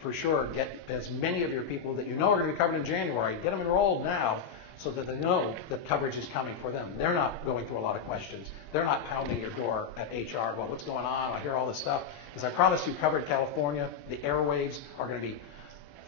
for sure. Get as many of your people that you know are going to be covered in January, get them enrolled now so that they know that coverage is coming for them. They're not going through a lot of questions. They're not pounding your door at HR. Well, what's going on? I hear all this stuff. Because I promise you, covered California, the airwaves are going to be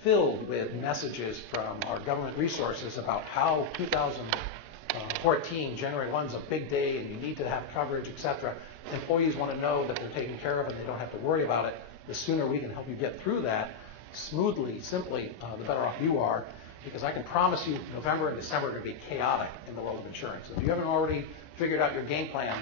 filled with messages from our government resources about how 2014, January 1 is a big day and you need to have coverage, etc. Employees want to know that they're taken care of and they don't have to worry about it. The sooner we can help you get through that smoothly, simply, the better off you are. Because I can promise you November and December are going to be chaotic in the world of insurance. If you haven't already figured out your game plan,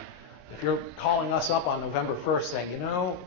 if you're calling us up on November 1st saying, you know,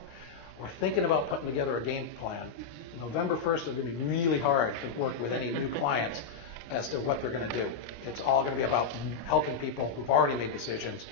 we're thinking about putting together a game plan, November 1st is going to be really hard to work with any new clients as to what they're going to do. It's all going to be about helping people who've already made decisions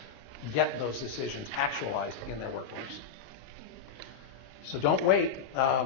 get those decisions actualized in their workforce. So don't wait.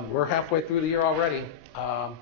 We're halfway through the year already.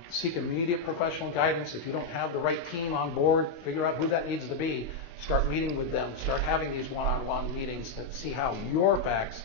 Seek immediate professional guidance. If you don't have the right team on board, figure out who that needs to be. Start meeting with them. Start having these one-on-one meetings to see how your facts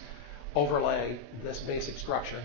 overlay this basic structure.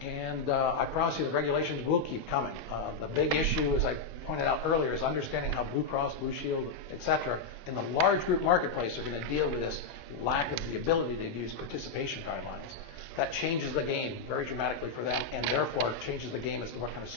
And I promise you the regulations will keep coming. The big issue, as I pointed out earlier, is understanding how Blue Cross, Blue Shield, et cetera, in the large group marketplace are going to deal with this lack of the ability to use participation guidelines. That changes the game very dramatically for them, and therefore changes the game as to what kind of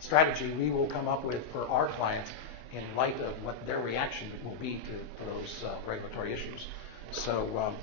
strategy we will come up with for our clients in light of what their reaction will be to those regulatory issues. So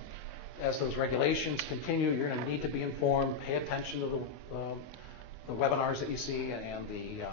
as those regulations continue, you're going to need to be informed, pay attention to the webinars that you see and the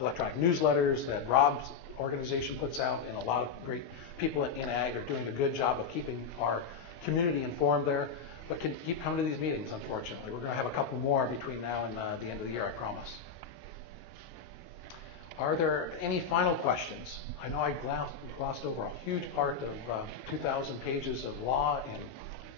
electronic newsletters that Rob's organization puts out, and a lot of great people in ag are doing a good job of keeping our community informed there, but can keep coming to these meetings, unfortunately. We're going to have a couple more between now and the end of the year, I promise. Are there any final questions? I know I glossed over a huge part of 2,000 pages of law, and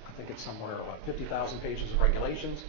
I think it's somewhere about 50,000 pages of regulations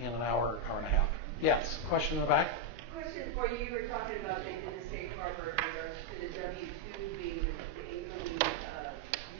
in an hour, hour and a half. Yes, question in the back? Question for you. You were talking about the safe harbor in regards to the W-2 being the income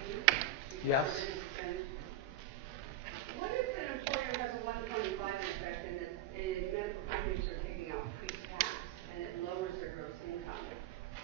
use. Yes. What if an employer has a 125 effect and medical companies are taking out pre-tax and it lowers their gross income?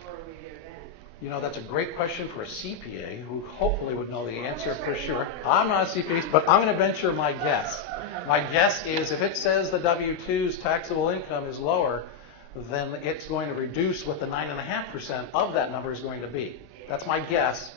Where are we there then? You know, that's a great question for a CPA who hopefully would know the answer for sure. I'm not a CPA, but I'm going to venture my guess. My guess is if it says the W-2's taxable income is lower, then it's going to reduce what the 9.5% of that number is going to be. That's my guess,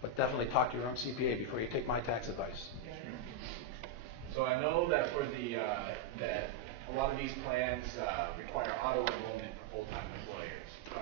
but definitely talk to your own CPA before you take my tax advice. So I know that for that a lot of these plans require auto enrollment for full-time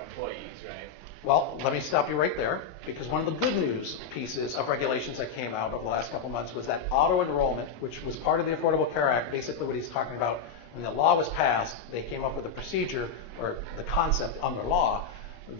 employees, right? Well, let me stop you right there, because one of the good news pieces of regulations that came out over the last couple of months was that auto enrollment, which was part of the Affordable Care Act. Basically what he's talking about, when the law was passed, they came up with a procedure, or the concept under law,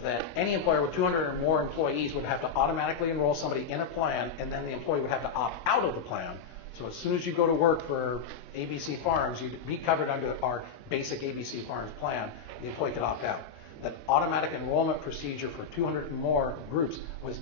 that any employer with 200 or more employees would have to automatically enroll somebody in a plan, and then the employee would have to opt out of the plan. So as soon as you go to work for ABC Farms, you'd be covered under our basic ABC Farms plan. The employee could opt out. That automatic enrollment procedure for 200 and more groups was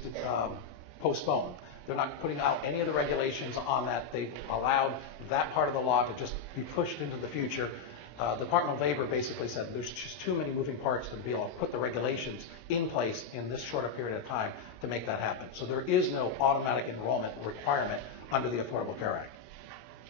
postponed. They're not putting out any of the regulations on that. They allowed that part of the law to just be pushed into the future. The Department of Labor basically said there's just too many moving parts to be able to put the regulations in place in this shorter period of time to make that happen. So there is no automatic enrollment requirement under the Affordable Care Act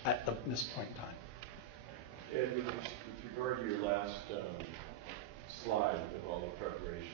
at this point in time. Ed, with regard to your last slide with all the preparations,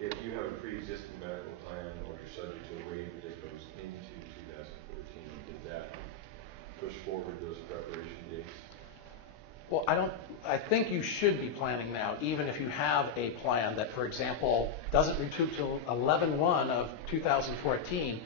if you have a pre-existing medical plan or you're subject to a waiver that goes into 2014, did that push forward those preparation dates? Well, I think you should be planning now, even if you have a plan that, for example, doesn't recoup till 11/1 of 2014.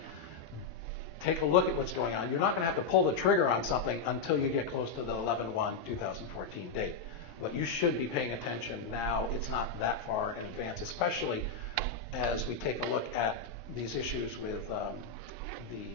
Take a look at what's going on. You're not going to have to pull the trigger on something until you get close to the 11/1/2014 date. But you should be paying attention now. It's not that far in advance, especially as we take a look at these issues with the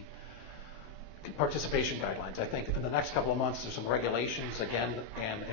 participation guidelines. I think in the next couple of months there's some regulations again, and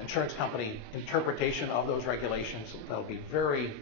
insurance company interpretation of those regulations that'll be very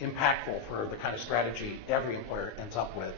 impactful for the kind of strategy every employer ends up with.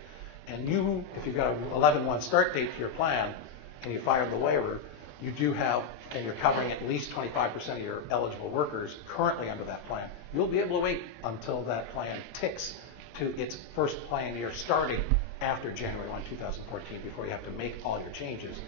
And you, if you've got an 11/1 start date to your plan and you filed the waiver, you do have, and you're covering at least 25% of your eligible workers currently under that plan. You'll be able to wait until that plan ticks to its first plan year starting after January 1, 2014 before you have to make all your changes.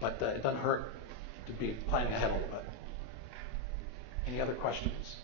But it doesn't hurt to be planning ahead a little bit. Any other questions?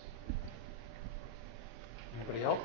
Anybody else?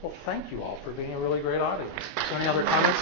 Well, thank you all for being a really great audience. Is there any other comments?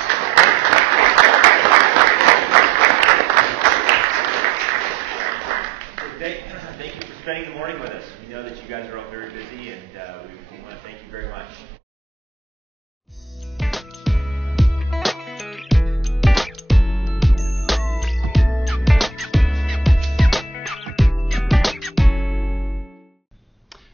Thank you for spending the morning with us. We know that you guys are all very busy, and we want to thank you very much.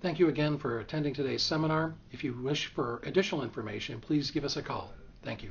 Thank you again for attending today's seminar. If you wish for additional information, please give us a call. Thank you.